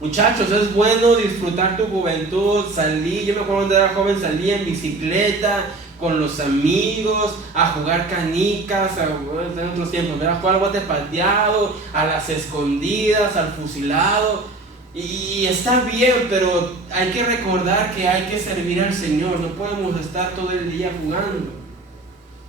Muchachos, es bueno disfrutar tu juventud, salir. Yo me acuerdo cuando era joven, salía en bicicleta con los amigos, a jugar canicas, en otros tiempos, ¿verdad? A jugar al bote pateado, a las escondidas, al fusilado. Y está bien, pero hay que recordar que hay que servir al Señor. No podemos estar todo el día jugando.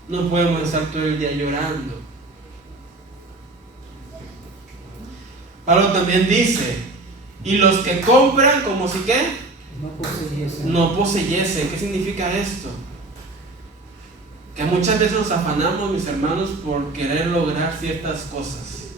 No podemos estar todo el día llorando. Pablo también dice, y los que compran, como si qué, no poseyesen. ¿Qué significa esto? Que muchas veces nos afanamos, mis hermanos, por querer lograr ciertas cosas.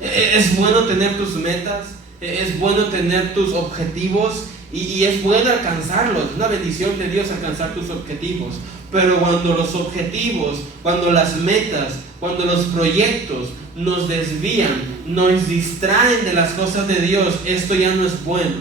Es bueno tener tus metas, es bueno tener tus objetivos y es bueno alcanzarlos. Es una bendición de Dios alcanzar tus objetivos. Pero cuando los objetivos, cuando las metas, cuando los proyectos nos desvían, nos distraen de las cosas de Dios, esto ya no es bueno.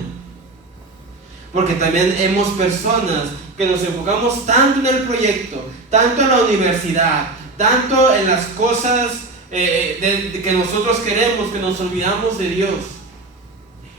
Porque también hemos personas que nos enfocamos tanto en el proyecto, tanto en la universidad, tanto en las cosas que nosotros queremos, que nos olvidamos de Dios.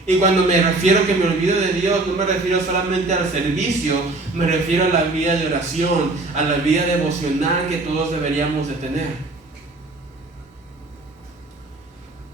Y cuando me refiero que me olvido de Dios, no me refiero solamente al servicio, me refiero a la vida de oración, a la vida devocional que todos deberíamos de tener.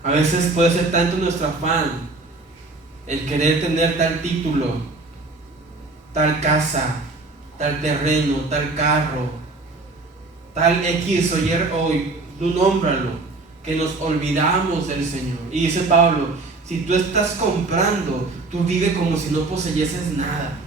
A veces puede ser tanto nuestro afán, el querer tener tal título, tal casa, tal terreno, tal carro, tal X o Y, hoy, tú nómbralo, que nos olvidamos del Señor. Y dice Pablo, si tú estás comprando, tú vive como si no poseyeses nada.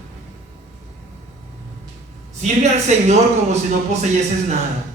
Sirve al Señor como si no poseyeses nada.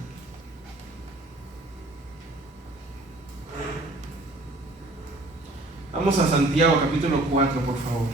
Vamos a Santiago capítulo 4, por favor.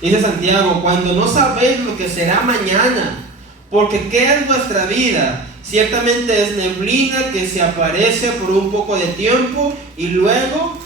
Dice Santiago, cuando no sabéis lo que será mañana, porque ¿qué es vuestra vida? Ciertamente es neblina que se aparece por un poco de tiempo y luego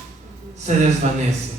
se desvanece.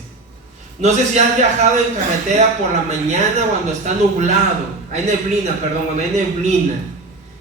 No sé si has viajado en carretera por la mañana cuando está nublado, cuando hay neblina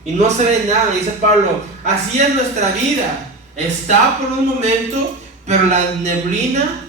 y no se ve nada. Dice Pablo, así es nuestra vida, está por un momento, pero la neblina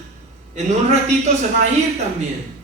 en un ratito se va a ir también.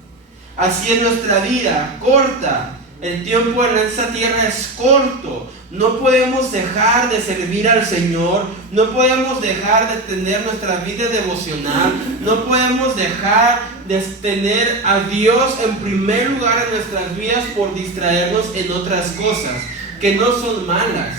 Así es nuestra vida, corta. El tiempo en esta tierra es corto. No podemos dejar de servir al Señor. No podemos dejar de tener nuestra vida devocional. No podemos dejar de tener a Dios en primer lugar en nuestras vidas por distraernos en otras cosas que no son malas.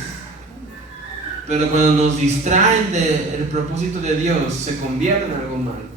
Pero cuando nos distraen del propósito de Dios, se convierte en algo malo.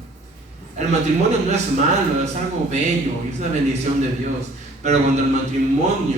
El matrimonio no es malo, es algo bello, es una bendición de Dios. Pero cuando el matrimonio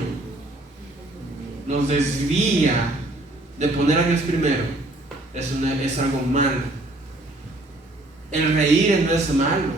nos desvía de poner a Dios primero, es algo malo. El reír no es malo.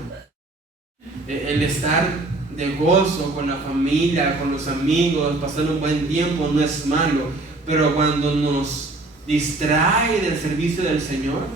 El estar de gozo con la familia, con los amigos, pasar un buen tiempo no es malo. Pero cuando nos distrae del servicio del Señor,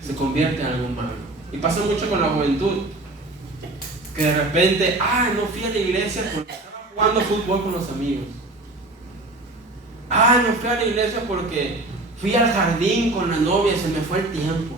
se convierte en algo malo. Y pasa mucho con la juventud, que de repente, no fui a la iglesia porque estaba jugando fútbol con los amigos. No fui a la iglesia porque fui al jardín con la novia y se me fue el tiempo.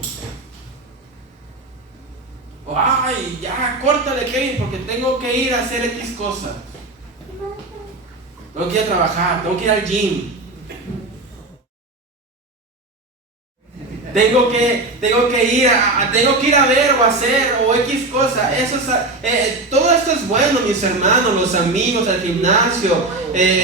O, ya, córtale, Kevin, porque tengo que ir a hacer X cosa. Tengo que ir a trabajar, tengo que ir al gym. Tengo que ir a ver o hacer o X cosa. Todo esto es bueno, mis hermanos, los amigos, el gimnasio,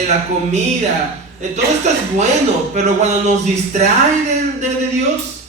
la comida. Todo esto es bueno, pero cuando nos distrae de Dios,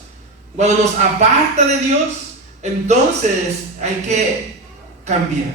cuando nos aparta de Dios, entonces hay que cambiar.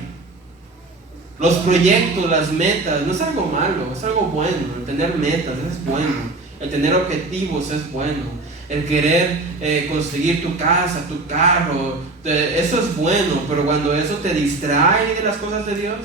Los proyectos, las metas, no es algo malo, es algo bueno. El tener metas es bueno. El tener objetivos es bueno. El querer conseguir tu casa, tu carro, eso es bueno, pero cuando eso te distrae de las cosas de Dios,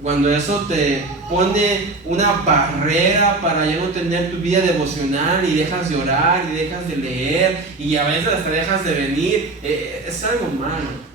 cuando eso te pone una barrera para ya no tener tu vida devocional y dejas de orar y dejas de leer y a veces hasta dejas de venir, es algo malo.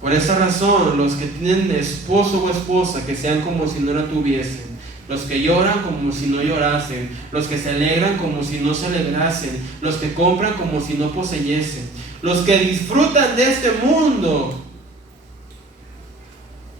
Por esa razón, los que tienen esposo o esposa, que sean como si no la tuviesen, Los que lloran como si no llorasen, los que se alegran como si no se alegrasen, los que compran como si no poseyesen, los que disfrutan de este mundo.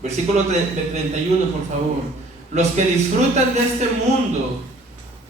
Versículo 31, por favor. Los que disfrutan de este mundo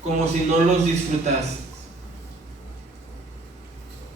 como si no los disfrutasen.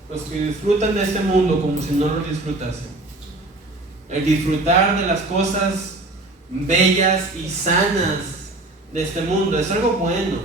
Los que disfrutan de este mundo como si no los disfrutasen. El disfrutar de las cosas bellas y sanas de este mundo es algo bueno.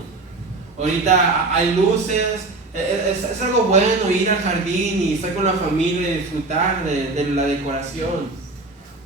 Ahorita hay luces, es algo bueno ir al jardín y estar con la familia y disfrutar de la decoración.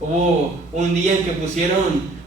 Hubo un día en que pusieron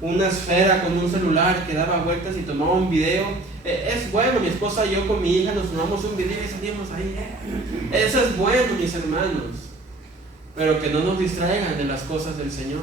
una esfera con un celular que daba vueltas y tomaba un video. Es bueno, mi esposa y yo con mi hija nos tomamos un video y salimos ahí. Eso es bueno, mis hermanos, pero que no nos distraigan de las cosas del Señor.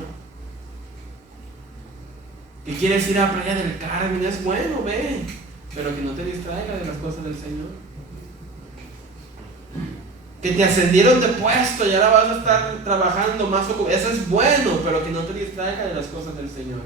Que quieres ir a Playa del Carmen, es bueno, ve, pero que no te distraiga de las cosas del Señor. Que te ascendieron de puesto y ahora vas a estar trabajando más ocupado, eso es bueno, pero que no te distraiga de las cosas del Señor.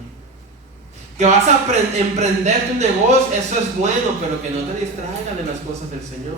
Que vas a emprender tu negocio, eso es bueno, pero que no te distraiga de las cosas del Señor.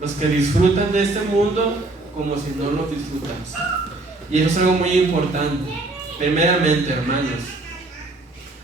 Los que disfrutan de este mundo como si no lo disfrutas. Y eso es algo muy importante. Primeramente, hermanos,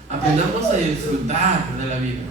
aprendamos a disfrutar de la vida.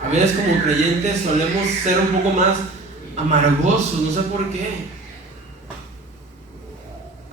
A veces como creyentes solemos ser un poco más amargosos, no sé por qué.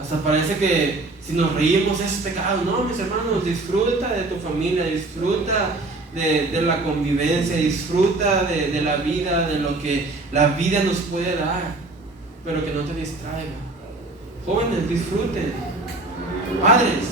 Hasta parece que si nos reímos es pecado. No, mis hermanos, disfruta de tu familia, disfruta de la convivencia, disfruta de la vida, de lo que la vida nos puede dar, pero que no te distraiga. Jóvenes, disfruten. Padres,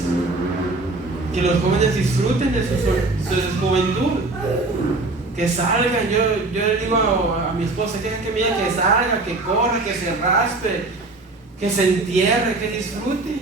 que los jóvenes disfruten de su juventud, que salgan. Yo le digo a mi esposa que salga, que corra, que se raspe, que se entierre, que disfrute.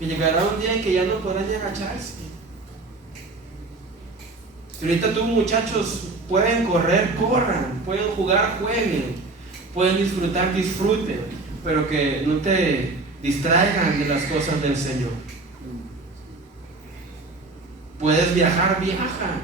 Y llegará un día en que ya no podrán ni agacharse. Si ahorita tú, muchachos, pueden correr, corran, pueden jugar, jueguen, pueden disfrutar, disfruten, pero que no te distraigan de las cosas del Señor. Puedes viajar, viaja,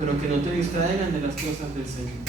pero que no te distraigan de las cosas del Señor.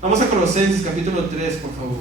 Vamos a Colosenses capítulo 3, por favor.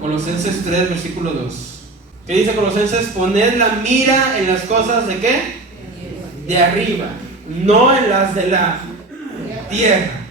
Colosenses 3, versículo 2. ¿Qué dice Colosenses? Poned la mira en las cosas ¿de qué? De arriba, no en las de la tierra.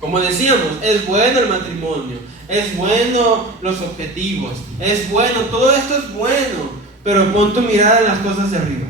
Como decíamos, es bueno el matrimonio, es bueno los objetivos, es bueno, todo esto es bueno, pero pon tu mirada en las cosas de arriba.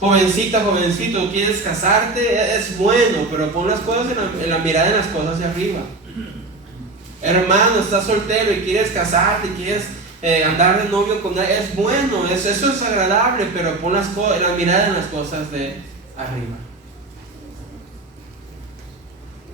Jovencita, jovencito, ¿quieres casarte? Es bueno, pero pon las cosas en la mirada en las cosas de arriba. Hermano, estás soltero y quieres casarte, quieres andar de novio con él, es bueno, eso es agradable, pero pon la mirada en las cosas de arriba,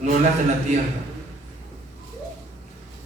no en las de la tierra.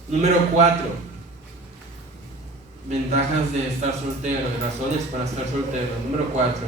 Número 4. Ventajas de estar soltero, razones para estar soltero. Número 4.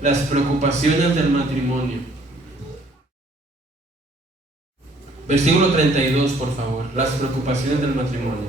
Las preocupaciones del matrimonio. Versículo 32, por favor. Las preocupaciones del matrimonio.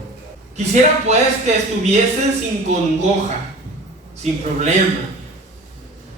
Quisiera pues que estuviesen sin congoja, sin problema.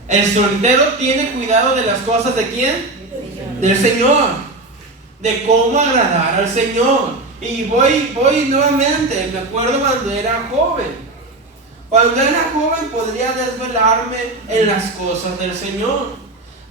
El soltero tiene cuidado de las cosas ¿de quién? Del Señor. De cómo agradar al Señor. Y voy nuevamente, me acuerdo cuando era joven. Cuando era joven podría desvelarme en las cosas del Señor.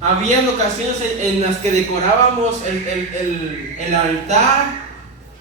Había ocasiones en las que decorábamos el altar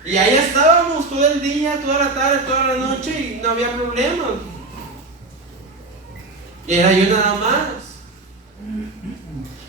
y ahí estábamos todo el día, toda la tarde, toda la noche y no había problema. Y era yo nada más.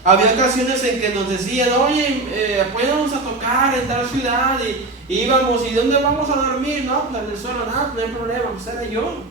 Había ocasiones en que nos decían, oye, apóyanos a tocar en tal ciudad y íbamos, ¿y dónde vamos a dormir? No, pues en el suelo, no hay problema, pues era yo.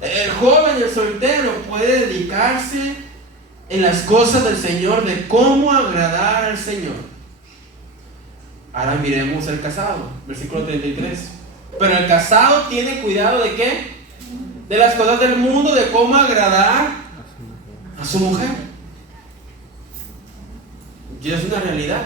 El joven, el soltero puede dedicarse en las cosas del Señor, de cómo agradar al Señor. Ahora miremos el casado, versículo 33. Pero el casado tiene cuidado ¿de qué? De las cosas del mundo, de cómo agradar a su mujer. Y es una realidad.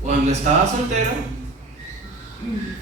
Cuando estaba soltero,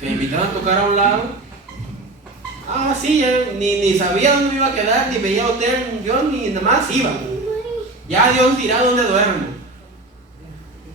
Que me invitaron a tocar a un lado. Sí, ni sabía dónde me iba a quedar, ni veía hotel, yo ni nada más iba. Ya Dios dirá dónde duermo.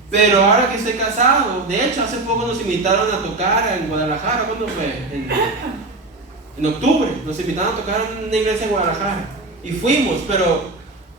Pero ahora que estoy casado, de hecho hace poco nos invitaron a tocar en Guadalajara. ¿Cuándo fue? En octubre nos invitaron a tocar en una iglesia en Guadalajara y fuimos, pero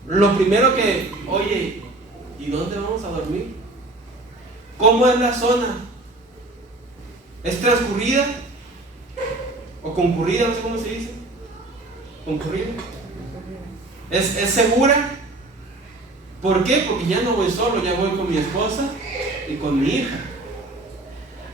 lo primero que, oye, ¿y dónde vamos a dormir? ¿Cómo es la zona? ¿Es transcurrida? ¿O concurrida? No sé cómo se dice. ¿Concurrida? ¿Es segura? ¿Por qué? Porque ya no voy solo, ya voy con mi esposa y con mi hija.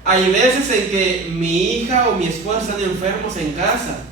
Hay veces en que mi hija o mi esposa están enfermos en casa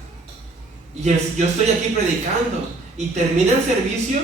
y yo estoy aquí predicando y termina el servicio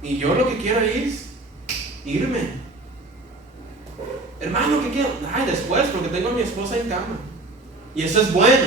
y yo lo que quiero es irme. Hermano, ¿qué quiero? Después, porque tengo a mi esposa en cama. Y eso es bueno,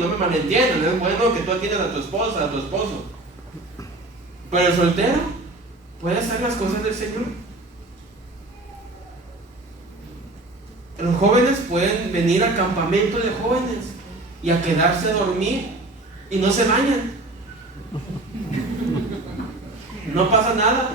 no me malentiendan, es bueno que tú atiendas a tu esposa, a tu esposo. Pero el soltero puede hacer las cosas del Señor. Los jóvenes pueden venir al campamento de jóvenes y a quedarse a dormir y no se bañan. No pasa nada.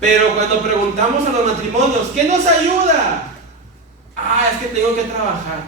Pero cuando preguntamos a los matrimonios, ¿qué nos ayuda? Es que tengo que trabajar.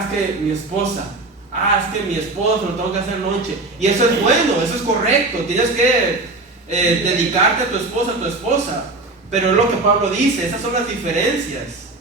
Es que mi esposa. Es que mi esposo lo tengo que hacer noche. Y eso es bueno, eso es correcto. Tienes que dedicarte a tu esposa, a tu esposa. Pero es lo que Pablo dice, esas son las diferencias.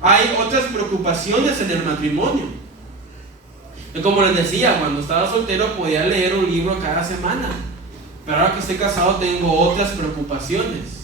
Hay otras preocupaciones en el matrimonio. Y como les decía, cuando estaba soltero podía leer un libro cada semana. Pero ahora que estoy casado tengo otras preocupaciones.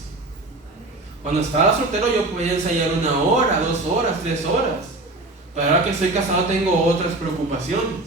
Cuando estaba soltero yo podía ensayar 1 hora, 2 horas, 3 horas. Pero ahora que estoy casado tengo otras preocupaciones.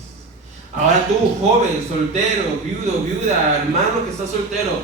Ahora tú, joven, soltero, viudo, viuda, hermano que estás soltero,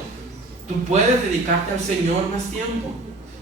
tú puedes dedicarte al Señor más tiempo.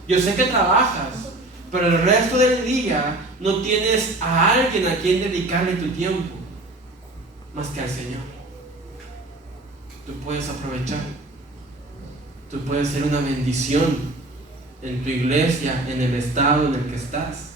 Yo sé que trabajas, pero el resto del día no tienes a alguien a quien dedicarle tu tiempo más que al Señor. Tú puedes aprovechar. Tú puedes ser una bendición en tu iglesia, en el estado en el que estás.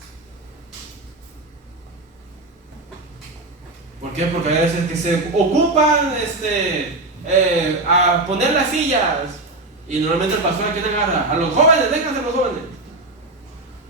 ¿Por qué? Porque hay veces que se ocupan a poner las sillas. Y normalmente el pastor, ¿a quién agarra? A los jóvenes, déjense los jóvenes.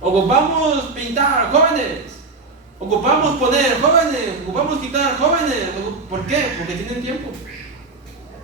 Ocupamos pintar, jóvenes. Ocupamos poner, jóvenes. Ocupamos quitar, jóvenes. ¿Por qué? Porque tienen tiempo.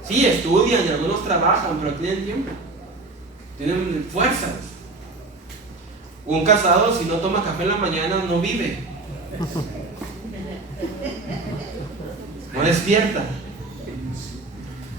Sí, estudian y algunos trabajan, pero tienen tiempo. Tienen fuerzas. Un casado, si no toma café en la mañana, no vive. No despierta.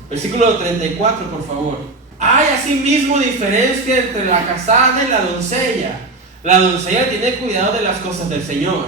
Versículo 34, por favor. Hay asimismo diferencia entre la casada y la doncella. La doncella tiene cuidado de las cosas del Señor.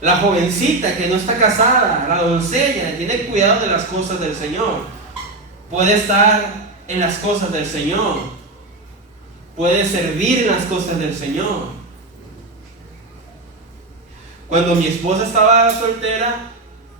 La jovencita que no está casada, la doncella, tiene cuidado de las cosas del Señor. Puede estar en las cosas del Señor. Puede servir en las cosas del Señor. Cuando mi esposa estaba soltera,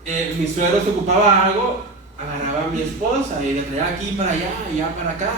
mi suegro se ocupaba algo, agarraba a mi esposa y le traía aquí para allá y allá para acá.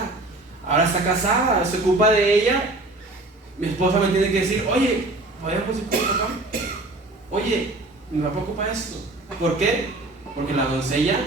Ahora está casada, se ocupa de ella. Mi esposa me tiene que decir, oye, ¿podemos ir con papá? Oye, mi papá ocupa esto. ¿Por qué? Porque la doncella,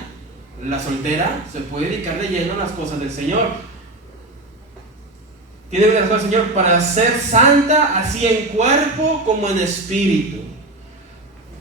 la soltera, se puede dedicar de lleno a las cosas del Señor. Tiene que dedicar al Señor para ser santa, así en cuerpo como en espíritu.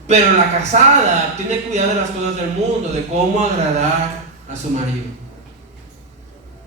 Pero la casada tiene cuidado de las cosas del mundo, de cómo agradar a su marido.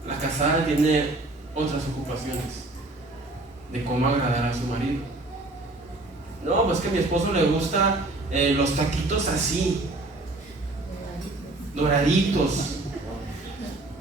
La casada tiene otras ocupaciones de cómo agradar a su marido. No, pues que a mi esposo le gusta los taquitos así, doraditos,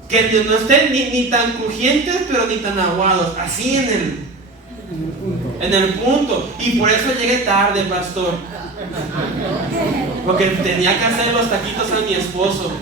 que no estén ni tan crujientes, pero ni tan aguados, así en el punto. Y por eso llegué tarde, pastor, porque tenía que hacer los taquitos a mi esposo.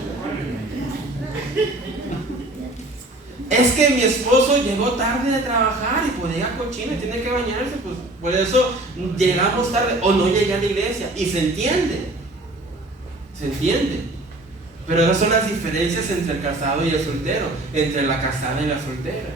Es que mi esposo llegó tarde de trabajar y pues llega cochino y tiene que bañarse, pues por eso llegamos tarde o no llegué a la iglesia. Y se entiende. Pero esas son las diferencias entre el casado y el soltero, entre la casada y la soltera.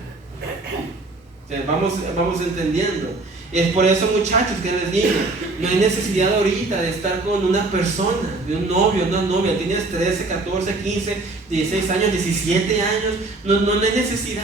O sea, vamos entendiendo. Y es por eso, muchachos, que les digo, no hay necesidad ahorita de estar con una persona, de un novio, una novia. Tienes 13, 14, 15, 16 años, 17 años, no hay necesidad.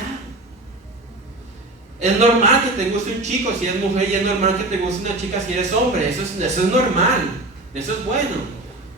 Es normal que te guste un chico si eres mujer, y es normal que te guste una chica si eres hombre. Eso es normal, eso es bueno.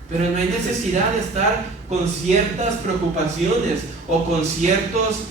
Pero no hay necesidad de estar con ciertas preocupaciones o con ciertos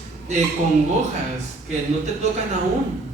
congojas que no te tocan aún.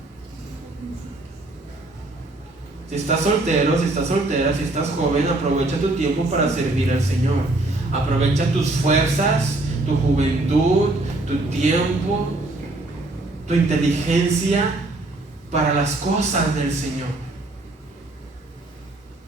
Si estás soltero, si estás soltera, si estás joven, aprovecha tu tiempo para servir al Señor. Aprovecha tus fuerzas, tu juventud, tu tiempo, tu inteligencia para las cosas del Señor.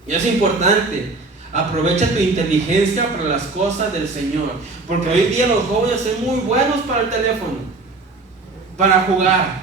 Y es importante, aprovecha tu inteligencia para las cosas del Señor. Porque hoy día los jóvenes son muy buenos para el teléfono, para jugar.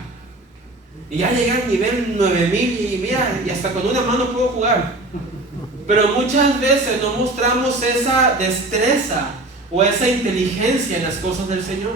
Y ya llegan al nivel 9000 y mira, y hasta con una mano puedo jugar. Pero muchas veces no mostramos esa destreza o esa inteligencia en las cosas del Señor.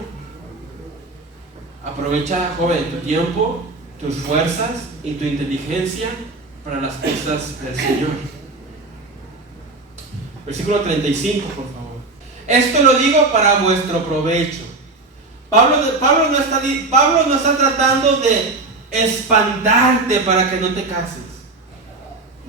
Aprovecha, joven, tu tiempo, tus fuerzas y tu inteligencia para las cosas del Señor. Versículo 35, por favor. Esto lo digo para vuestro provecho. Pablo no está tratando de espantarte para que no te cases.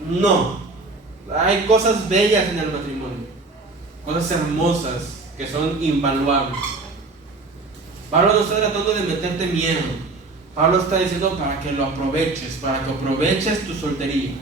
No. Hay cosas bellas en el matrimonio, cosas hermosas que son invaluables. Pablo no está tratando de meterte miedo. Pablo está diciendo para que lo aproveches, para que aproveches tu soltería,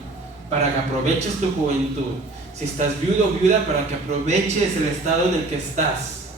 para que aproveches tu juventud. Si estás viudo o viuda, para que aproveches el estado en el que estás.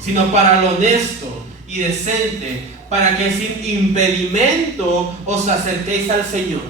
Sino para lo honesto y decente, para que sin impedimento os acerquéis al Señor.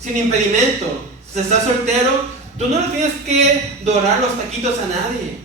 Sin impedimento. Si estás soltero, tú no le tienes que dorar los taquitos a nadie.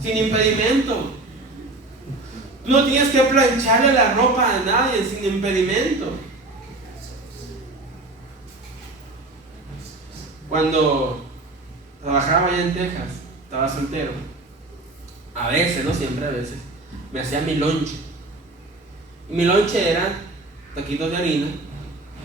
Sin impedimento. Tú no tienes que plancharle la ropa a nadie. Sin impedimento. Cuando trabajaba allá en Texas, estaba soltero. A veces, no siempre, a veces, me hacía mi lonche. Y mi lonche era taquitos de harina,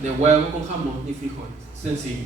de huevo con jamón y frijoles. Sencillo.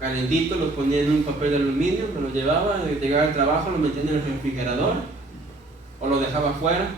Calentito, los ponía en un papel de aluminio, me lo llevaba, llegaba al trabajo, lo metía en el refrigerador o lo dejaba afuera.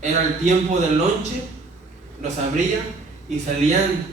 Era el tiempo del lonche, los abría y salían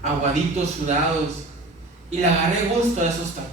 aguaditos, sudados. Y le agarré gusto a esos tacos.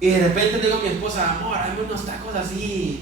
Y de repente digo a mi esposa, amor, dame unos tacos así,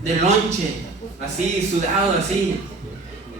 de lonche, así, sudados, así.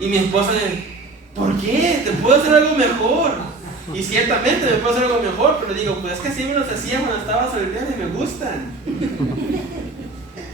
Y mi esposa, ¿por qué? ¿Te puedo hacer algo mejor? Y ciertamente me puedo hacer algo mejor, pero digo, pues es que así me los hacía cuando estaba soltero y me gustan.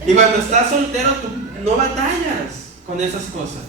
Y cuando estás soltero, tú no batallas con esas cosas.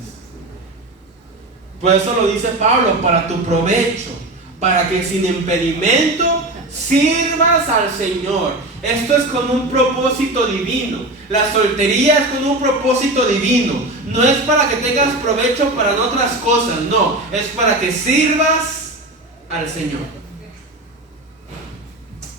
Por eso lo dice Pablo, para tu provecho, para que sin impedimento sirvas al Señor. Esto es con un propósito divino. La soltería es con un propósito divino. No es para que tengas provecho para otras cosas, no. Es para que sirvas al Señor.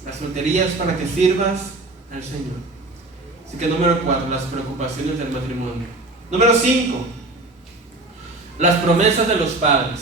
La soltería es para que sirvas al Señor. Así que número 4, las preocupaciones del matrimonio. Número 5, las promesas de los padres.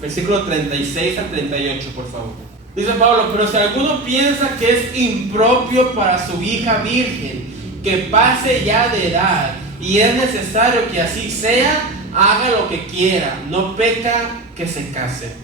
Versículo 36 al 38, por favor. Dice Pablo, pero si alguno piensa que es impropio para su hija virgen, que pase ya de edad, y es necesario que así sea, haga lo que quiera, no peca que se case.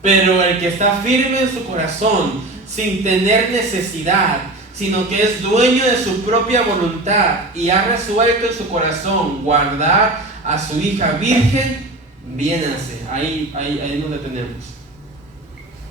Pero el que está firme en su corazón, sin tener necesidad, sino que es dueño de su propia voluntad, y ha resuelto en su corazón guardar a su hija virgen, bien hace. Ahí nos detenemos.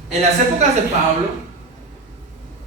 En las épocas de Pablo,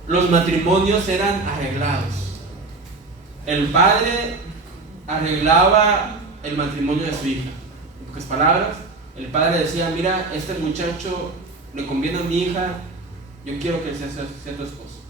los matrimonios eran arreglados. El padre arreglaba el matrimonio de su hija. En pocas palabras, el padre decía, mira, este muchacho le conviene a mi hija, yo quiero que sea tu esposo.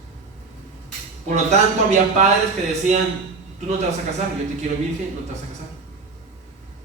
Por lo tanto, había padres que decían, tú no te vas a casar, yo te quiero virgen, no te vas a casar.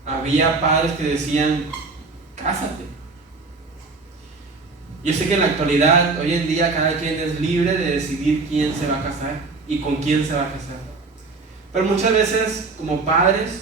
Había padres que decían, cásate. Yo sé que en la actualidad, hoy en día, cada quien es libre de decidir quién se va a casar y con quién se va a casar. Pero muchas veces, como padres,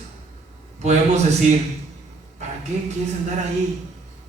podemos decir, ¿para qué quieres andar ahí?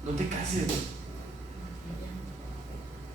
No te cases.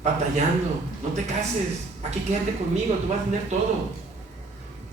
Batallando, no te cases. Aquí quédate conmigo, tú vas a tener todo.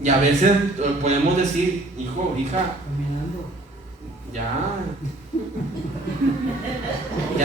Y a veces podemos decir, hijo, hija, ya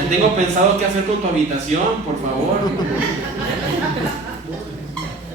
tengo pensado qué hacer con tu habitación, por favor.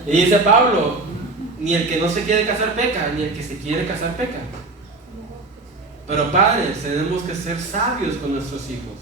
Y dice Pablo, ni el que no se quiere casar peca, ni el que se quiere casar peca. Pero padres, tenemos que ser sabios con nuestros hijos.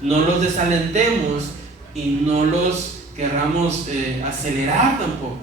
No los desalentemos y no los querramos acelerar tampoco.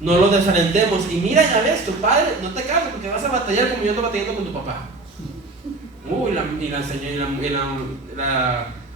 No los desalentemos. Y mira, ya ves, tu padre, no te cases porque vas a batallar como yo ando batallando con tu papá.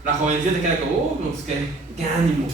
La jovencita queda como, pues qué ánimo.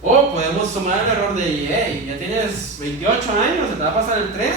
O podemos tomar el error de, hey, ya tienes 28 años, se te va a pasar el tren.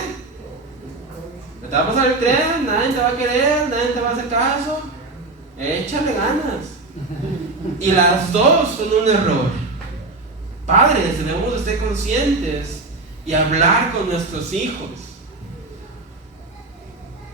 Se te va a pasar el tren, nadie te va a querer, nadie te va a hacer caso. Échale ganas. Y las dos son un error. Padres, debemos de ser conscientes y hablar con nuestros hijos.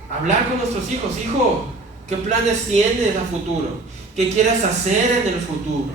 Hablar con nuestros hijos. Hijo, ¿qué planes tienes a futuro? ¿Qué quieres hacer en el futuro?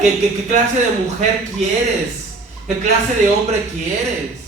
¿Qué clase de mujer quieres? ¿Qué clase de hombre quieres?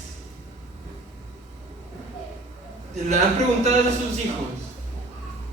¿Le han preguntado a sus hijos?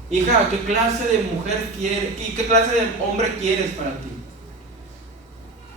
Hija, ¿qué clase de mujer quieres? ¿Qué clase de hombre quieres para ti?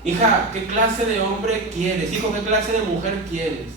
Hija, ¿qué clase de hombre quieres? Hijo, ¿qué clase de mujer quieres?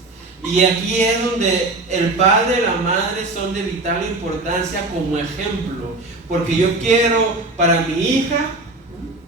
Y aquí es donde el padre y la madre son de vital importancia como ejemplo. Porque yo quiero para mi hija,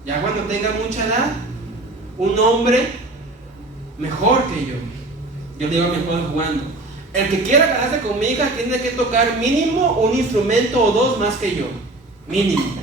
ya cuando tenga mucha edad, un hombre mejor que yo. Yo le digo a mi esposa jugando, el que quiera casarse con mi hija tiene que tocar mínimo un instrumento o dos más que yo. Mínimo.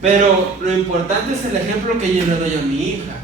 Pero lo importante es el ejemplo que yo le doy a mi hija.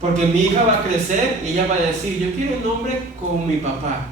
Porque mi hija va a crecer y ella va a decir, yo quiero un hombre como mi papá,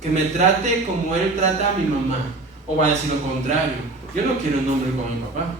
que me trate como él trata a mi mamá. O va a decir lo contrario, yo no quiero un hombre como mi papá.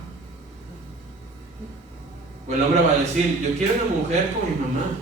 O el hombre va a decir, yo quiero una mujer como mi mamá,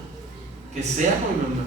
que sea como mi mamá,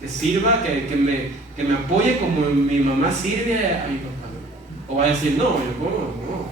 que sirva, que me apoye como mi mamá sirve a mi papá. O va a decir, no, no.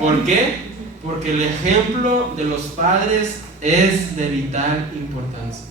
¿Por qué? Porque el ejemplo de los padres es de vital importancia.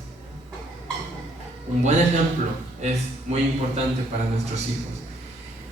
Un buen ejemplo es muy importante para nuestros hijos.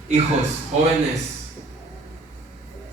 Hijos, jóvenes,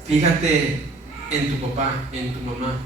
fíjate en tu papá, en tu mamá.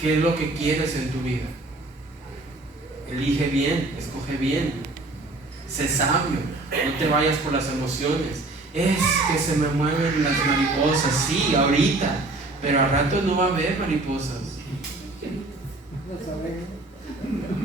¿Qué es lo que quieres en tu vida? Elige bien, escoge bien. Sé sabio, no te vayas por las emociones. Es que se me mueven las mariposas, sí, ahorita, pero al rato no va a haber mariposas.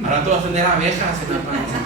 Al rato vas a tener abejas en la panza.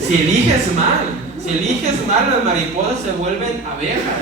Si eliges mal, las mariposas se vuelven abejas.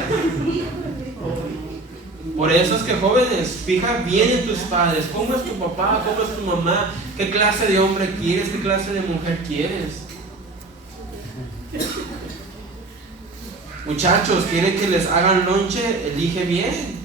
Por eso es que jóvenes, fija bien en tus padres. ¿Cómo es tu papá? ¿Cómo es tu mamá? ¿Qué clase de hombre quieres? ¿Qué clase de mujer quieres? Muchachos, ¿quieren que les hagan lonche? Elige bien.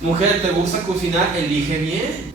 Mujer, ¿te gusta cocinar? Elige bien.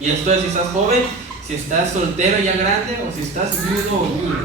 Y esto es si estás joven, si estás soltero ya grande o si estás viudo o viuda.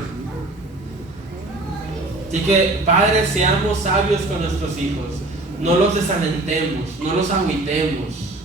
Así que, padres, seamos sabios con nuestros hijos. No los desalentemos, no los agüitemos.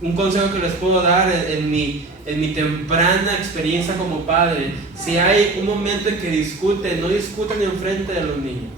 Un consejo que les puedo dar en mi temprana experiencia como padre: si hay un momento en que discuten, no discutan en frente de los niños.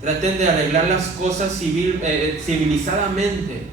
Traten de arreglar las cosas civilizadamente.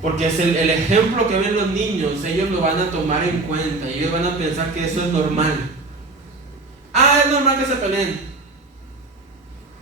Porque es el ejemplo que ven los niños, ellos lo van a tomar en cuenta y ellos van a pensar que eso es normal. Es normal que se peleen.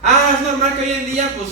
Es normal que hoy en día pues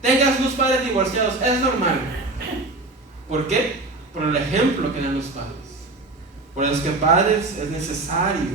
tengas tus padres divorciados. Es normal. ¿Por qué? Por el ejemplo que dan los padres. Por eso es que padres es necesario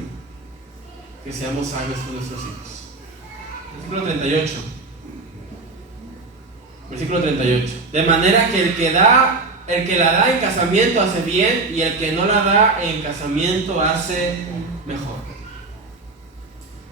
que seamos sabios con nuestros hijos. Versículo 38. Versículo 38. De manera que el que da el que la da en casamiento hace bien y el que no la da en casamiento hace mejor.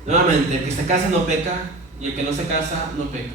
Nuevamente, el que se casa no peca y el que no se casa no peca.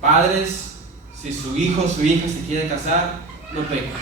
Padres, si su hijo o su hija se quiere casar, no peca.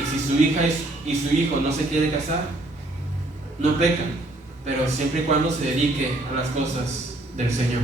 Y si su hija y su hijo no se quiere casar, no pecan, pero siempre y cuando se dedique a las cosas del Señor.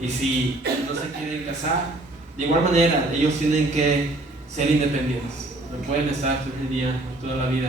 Y si no se quieren casar, de igual manera, ellos tienen que ser independientes. No pueden estar todo el día, toda la vida,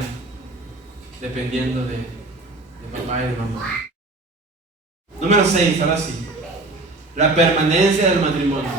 dependiendo de papá y de mamá. Número 6, ahora sí. La permanencia del matrimonio.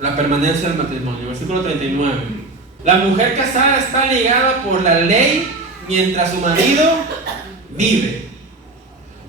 La permanencia del matrimonio. Versículo 39. La mujer casada está ligada por la ley mientras su marido vive.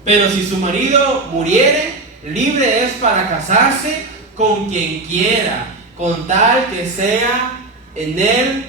Pero si su marido muriere, libre es para casarse con quien quiera, con tal que sea en el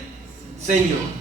Señor.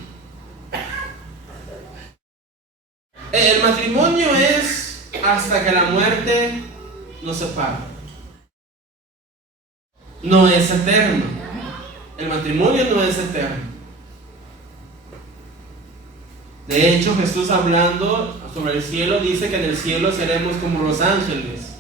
El matrimonio es hasta que la muerte nos separe. No es eterno. El matrimonio no es eterno. De hecho, Jesús, hablando sobre el cielo, dice que en el cielo seremos como los ángeles,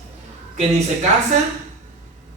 que ni se casan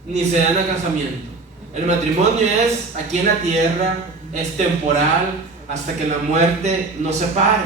ni se dan a casamiento. El matrimonio es aquí en la tierra, es temporal, hasta que la muerte nos separe.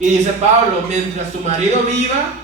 Y dice Pablo, mientras tu marido viva,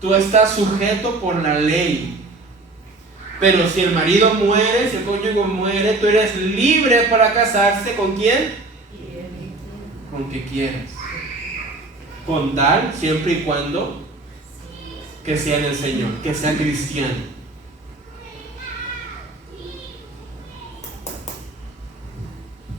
tú estás sujeto por la ley. Pero si el marido muere, si el cónyuge muere, tú eres libre para casarse con quién? Con que quieras. Con tal, siempre y cuando que sea en el Señor, que sea cristiano.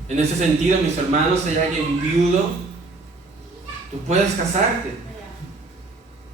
En ese sentido, mis hermanos, si hay alguien viudo, tú puedes casarte,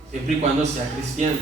siempre y cuando sea cristiano.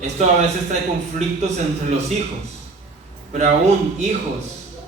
Esto a veces trae conflictos entre los hijos, pero aún hijos,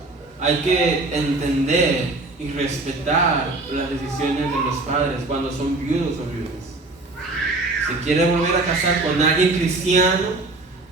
hay que entender y respetar las decisiones de los padres cuando son viudos o viudas. Si quiere volver a casar con alguien cristiano,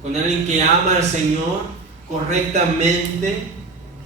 con alguien que ama al Señor correctamente,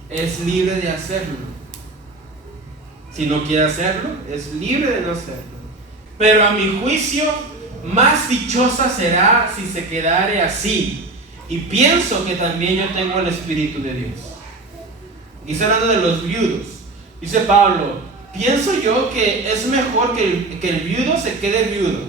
es libre de hacerlo. Si no quiere hacerlo, es libre de no hacerlo. Pero a mi juicio, más dichosa será si se quedare así. Y pienso que también yo tengo el Espíritu de Dios. Y está hablando de los viudos. Dice Pablo, pienso yo que es mejor que el viudo se quede viudo,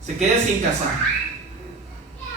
se quede sin casar.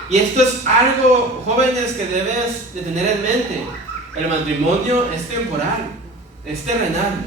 Y esto es algo, jóvenes, que debes de tener en mente. El matrimonio es temporal, es terrenal.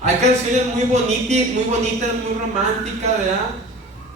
Hay canciones muy bonitas, muy románticas, ¿verdad?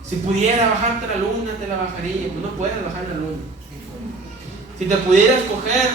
Si pudiera bajarte la luna, te la bajaría. Pues no puedes bajar la luna. Si te pudiera escoger,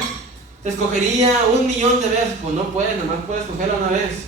te escogería 1,000,000 de veces. Pues no puedes, nomás puedes escogerla una vez.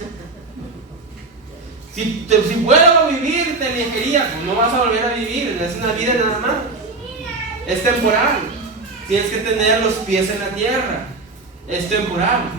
Si vuelvo a vivir, te elegiría. Pues no vas a volver a vivir, es una vida nada más. Es temporal. Tienes que tener los pies en la tierra. Es temporal.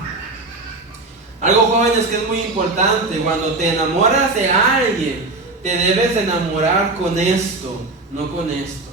Algo, jóvenes, que es muy importante: cuando te enamoras de alguien, te debes enamorar con esto, no con esto.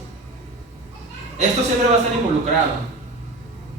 Esto siempre va a estar involucrado.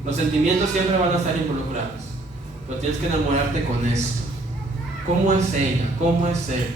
Los sentimientos siempre van a estar involucrados. Pero tienes que enamorarte con esto. ¿Cómo es ella? ¿Cómo es él?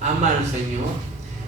¿Ama al Señor?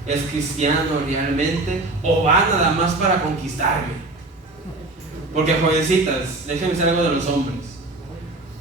¿Es cristiano realmente? ¿O va nada más para conquistarme? Porque, jovencitas, déjenme decir algo de los hombres.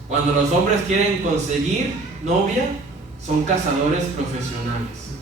Cuando los hombres quieren conseguir novia, son cazadores profesionales.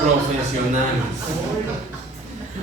Profesionales.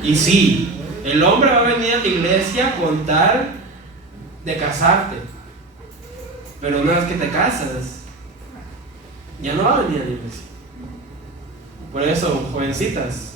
Y sí, el hombre va a venir a la iglesia con tal de casarte. Pero una vez que te casas, ya no va a venir a la iglesia. Por eso, jovencitas,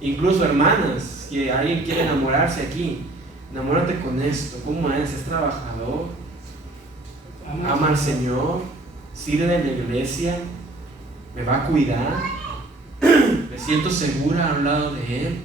incluso hermanas, si alguien quiere enamorarse aquí, enamórate con esto. ¿Cómo es? ¿Es trabajador? ¿Ama al Señor? ¿Sirve en la iglesia? ¿Me va a cuidar? ¿Me siento segura al lado de Él?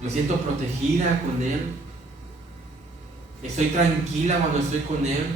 ¿Me siento protegida con Él? ¿Estoy tranquila cuando estoy con Él?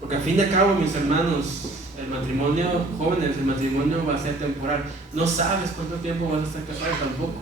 Porque al fin y al cabo, mis hermanos, el matrimonio, jóvenes, el matrimonio va a ser temporal. No sabes cuánto tiempo vas a estar casado tampoco.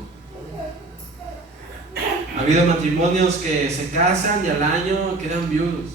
habido matrimonios que se casan y al año quedan viudos.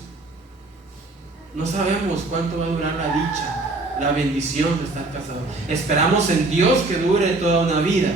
No sabemos cuánto va a durar la dicha, la bendición de estar casados. Esperamos en Dios que dure toda una vida.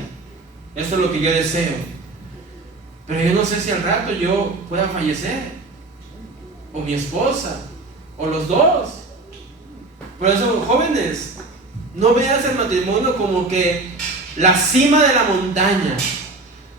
Eso es lo que yo deseo. Pero yo no sé si al rato yo pueda fallecer, o mi esposa, o los dos. Por eso, jóvenes, no veas el matrimonio como que la cima de la montaña.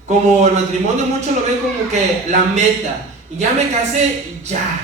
Como el matrimonio muchos lo ven como que la meta. Y ya me casé, ya.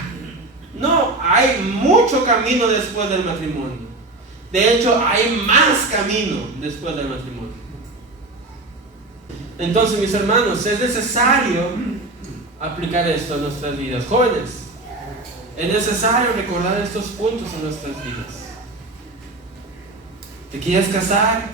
No, hay mucho camino después del matrimonio. De hecho, hay más camino después del matrimonio. Entonces, mis hermanos, es necesario aplicar esto en nuestras vidas. Jóvenes, es necesario recordar estos puntos en nuestras vidas. ¿Te quieres casar?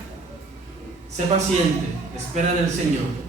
Sé paciente, espera en el Señor.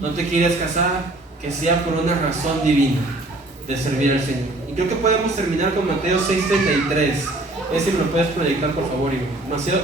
No te quieres casar, que sea por una razón divina de servir al Señor. Y creo que podemos terminar con Mateo 6:33. Ese me lo puedes predicar, por favor, hijo.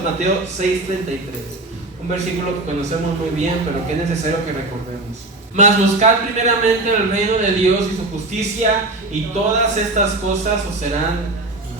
Mateo 6:33. Un versículo que conocemos muy bien, pero que es necesario que recordemos. Mas buscad primeramente el reino de Dios y su justicia, y todas estas cosas os serán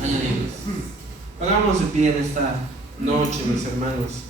añadidas. Hagamos de pie en esta noche, mis hermanos.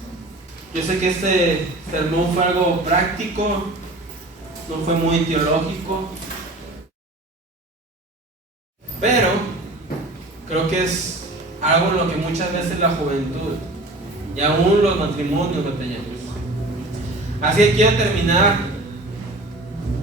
Yo sé que este sermón fue algo práctico, no fue muy teológico, pero creo que es algo en lo que muchas veces la juventud y aún los matrimonios lo tenemos. Así que quiero terminar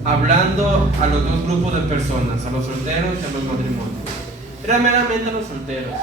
hablando a los dos grupos de personas, a los solteros y a los matrimonios. Primeramente a los solteros.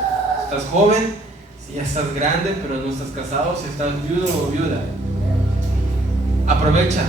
Estás joven, si ya estás grande, pero no estás casado, si estás viudo o viuda, aprovecha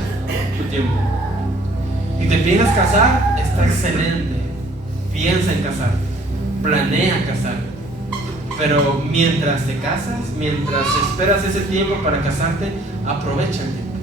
tu tiempo. Si te piensas casar, está excelente. Piensa en casarte, planea casarte. Pero mientras te casas, mientras esperas ese tiempo para casarte, aprovecha el tiempo.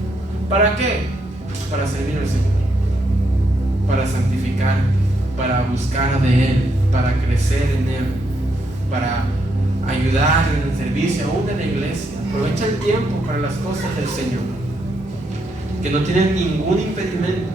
¿Para qué? Para servir al Señor, para santificar, para buscar de Él, para crecer en Él, para ayudar en el servicio aún de la iglesia. Aprovecha el tiempo para las cosas del Señor, que no tienen ningún impedimento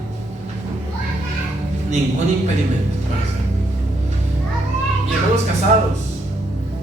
para hacerlo. Y hermanos casados,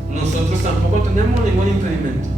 nosotros tampoco tenemos ningún impedimento.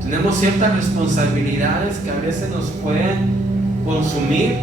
Tenemos ciertas responsabilidades que a veces nos pueden consumir,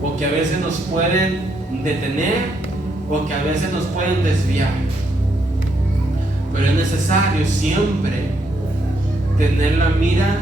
o que a veces nos pueden detener, o que a veces nos pueden desviar. Pero es necesario siempre tener la mira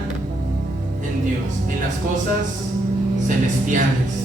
en Dios, en las cosas celestiales.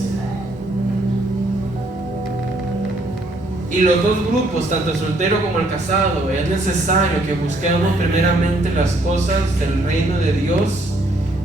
Y los dos grupos, tanto el soltero como el casado, es necesario que busquemos primeramente las cosas del reino de Dios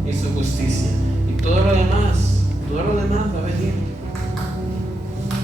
y su justicia. Y todo lo demás va a venir.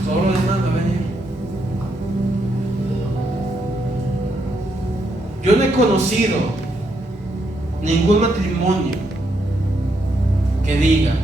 Todo lo demás va a venir. Yo no he conocido ningún matrimonio que diga: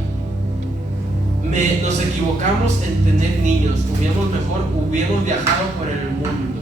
nos equivocamos en tener niños, hubiéramos viajado por el mundo.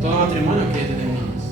Todo matrimonio quiere tener niños.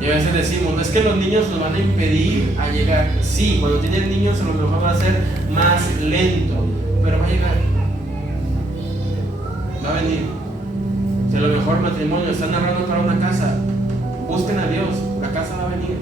Y a veces decimos: es que los niños nos van a impedir a llegar. Sí, cuando tienen niños a lo mejor va a ser más lento, pero va a llegar. Va a venir. Si a lo mejor el matrimonio está narrando para una casa, busquen a Dios, la casa va a venir.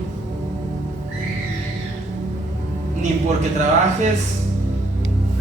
Ni porque trabajes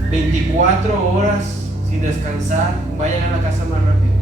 24 horas sin descansar va a llegar a la casa más rápido.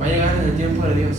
Va a llegar en el tiempo de Dios.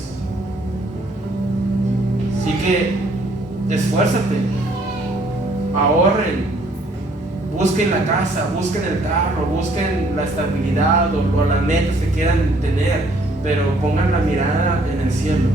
Así que esfuérzate, ahorren, busquen la casa, busquen el carro, busquen la estabilidad o las metas que quieran tener, pero pongan la mirada en el cielo.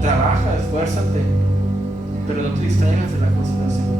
Trabaja, esfuérzate, pero no te distraigas de la cosa del Señor.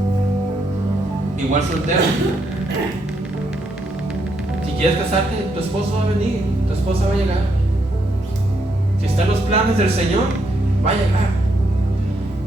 Igual soltero, si quieres casarte, tu esposo va a venir, tu esposa va a llegar. Si están los planes del Señor, va a llegar.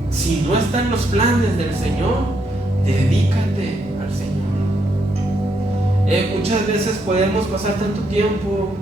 Si no están los planes del Señor, dedícate al Señor. Muchas veces podemos pasar tanto tiempo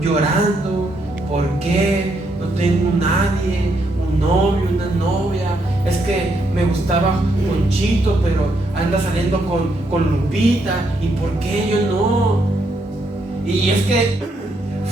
llorando: ¿por qué no tengo nadie, un un novio, una novia. Es que me gustaba Ponchito, pero anda saliendo con Lupita. ¿Y por qué yo no? Y es que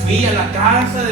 fui a la casa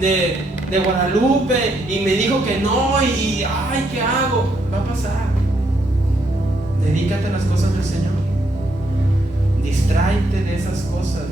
de Guadalupe y me dijo que no. Y ay, ¿qué hago? Va a pasar. Dedícate a las cosas del Señor. Distráete de esas cosas.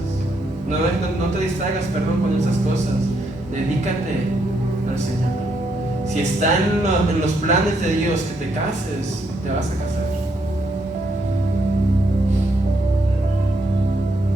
No te distraigas, perdón, con esas cosas. Dedícate al Señor. Si está en los planes de Dios que te cases, te vas a casar.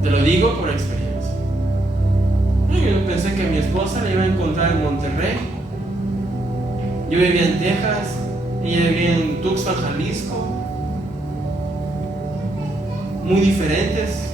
Te lo digo por experiencia. Yo pensé que mi esposa la iba a encontrar en Monterrey. Yo vivía en Texas, ella vivía en Tuxpan, Jalisco. Muy diferentes.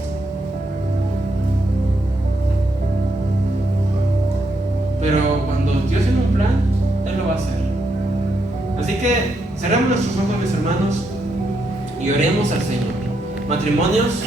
Pero cuando Dios tiene un plan, Él lo va a hacer. Así que cerramos nuestros ojos, mis hermanos, y oremos al Señor. Matrimonios,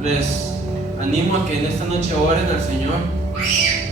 les animo a que en esta noche oren al Señor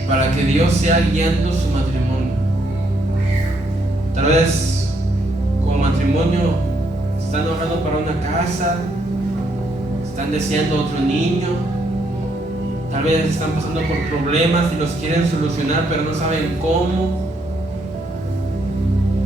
para que Dios sea guiando su matrimonio. Tal vez como matrimonio están orando para una casa, están deseando otro niño, tal vez están pasando por problemas y los quieren solucionar pero no saben cómo.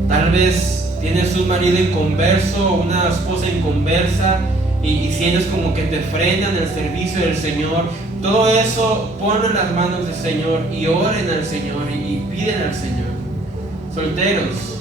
Tal vez tienes un marido inconverso o una esposa inconversa y sientes como que te frenan el servicio del Señor. Todo eso ponlo en las manos del Señor y oren al Señor y piden al Señor. Solteros,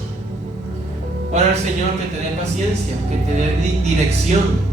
ora al Señor que te dé paciencia, que te dé dirección.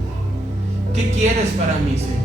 ¿Qué quieres para mí, Señor?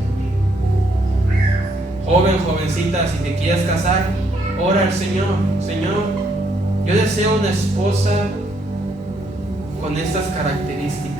Joven, jovencita, si te quieres casar, ora al Señor. Señor, yo deseo una esposa con estas características.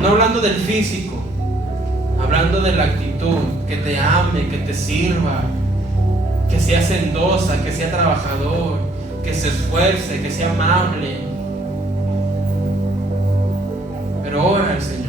No hablando del físico, hablando de la actitud, que te ame, que te sirva, que sea hacendosa, que sea trabajador, que se esfuerce, que sea amable. Pero ora al Señor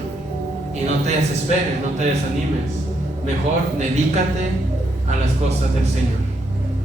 y no te desesperes, no te desanimes. Mejor dedícate a las cosas del Señor.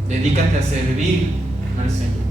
Dedícate a servir al Señor.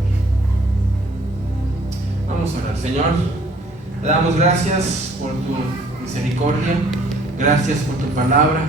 Vamos a orar. Señor, te damos gracias por tu misericordia. Gracias por tu palabra.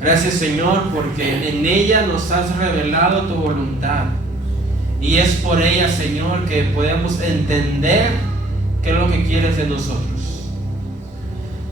Gracias, Señor, porque en ella nos has revelado tu voluntad. Y es por ella, Señor, que podemos entender qué es lo que quieres de nosotros.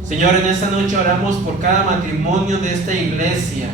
Señor, en esta noche oramos por cada matrimonio de esta iglesia.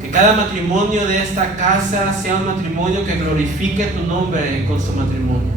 Que cada matrimonio de esta casa sea un matrimonio que glorifique tu nombre con su matrimonio.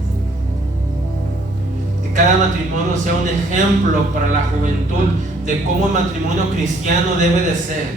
Que cada matrimonio sea un ejemplo para la juventud de cómo el matrimonio cristiano debe de ser.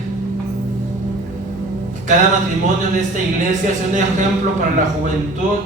Que cada matrimonio de esta iglesia sea un ejemplo para la juventud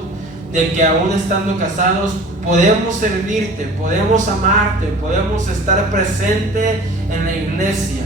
de que aún estando casados podemos servirte, podemos amarte, podemos estar presente en la iglesia.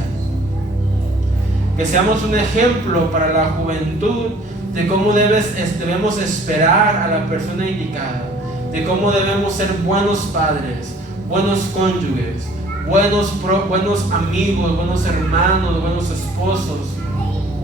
Que seamos un ejemplo para la juventud de cómo debemos esperar a la persona indicada, de cómo debemos ser buenos padres, buenos cónyuges, buenos amigos, buenos hermanos, buenos esposos.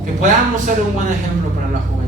Que podamos ser un buen ejemplo para la juventud.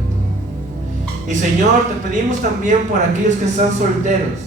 Y Señor, te pedimos también por aquellos que están solteros,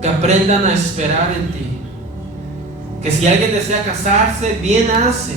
que aprendan a esperar en ti. Que si alguien desea casarse, bien hace.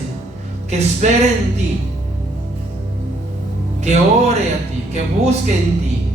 Que espere en ti. Que ore a ti, que busque en ti.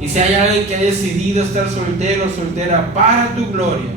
Y si hay alguien que ha decidido estar soltero o soltera para tu gloria,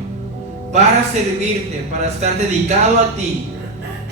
para servirte, para estar dedicado a ti,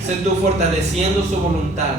sé tú fortaleciendo su voluntad,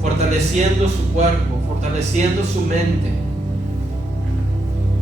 fortaleciendo su cuerpo, fortaleciendo su mente,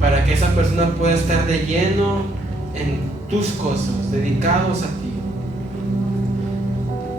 para que esa persona pueda estar de lleno en tus cosas, dedicados a ti.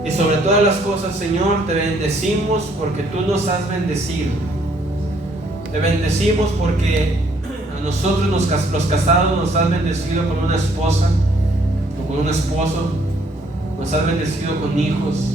Y sobre todas las cosas, Señor, te bendecimos porque tú nos has bendecido. Te bendecimos porque a nosotros los casados nos has bendecido con una esposa o con un esposo. Nos has bendecido con hijos.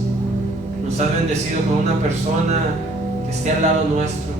Nos has bendecido con una persona que esté al lado nuestro.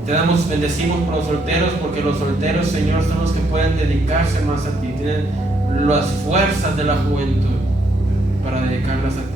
Y te bendecimos por los solteros, porque los solteros, Señor, son los que pueden dedicarse más a ti. Tienen las fuerzas de la juventud para dedicarlas a ti.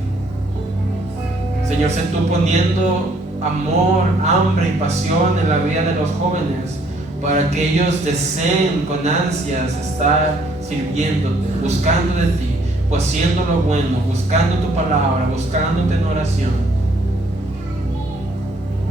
Señor, sé tú poniendo amor, hambre y pasión en la vida de los jóvenes, para que ellos deseen con ansias estar sirviéndote, buscando de ti, o haciendo lo bueno, buscando tu palabra, buscándote en oración.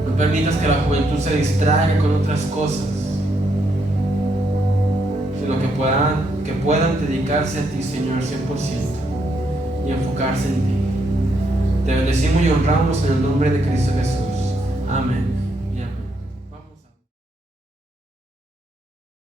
No permitas que la juventud se distraiga con otras cosas, sino que puedan dedicarse a ti, Señor, 100% y enfocarse en ti. Te bendecimos y honramos en el nombre de Cristo Jesús. Amén.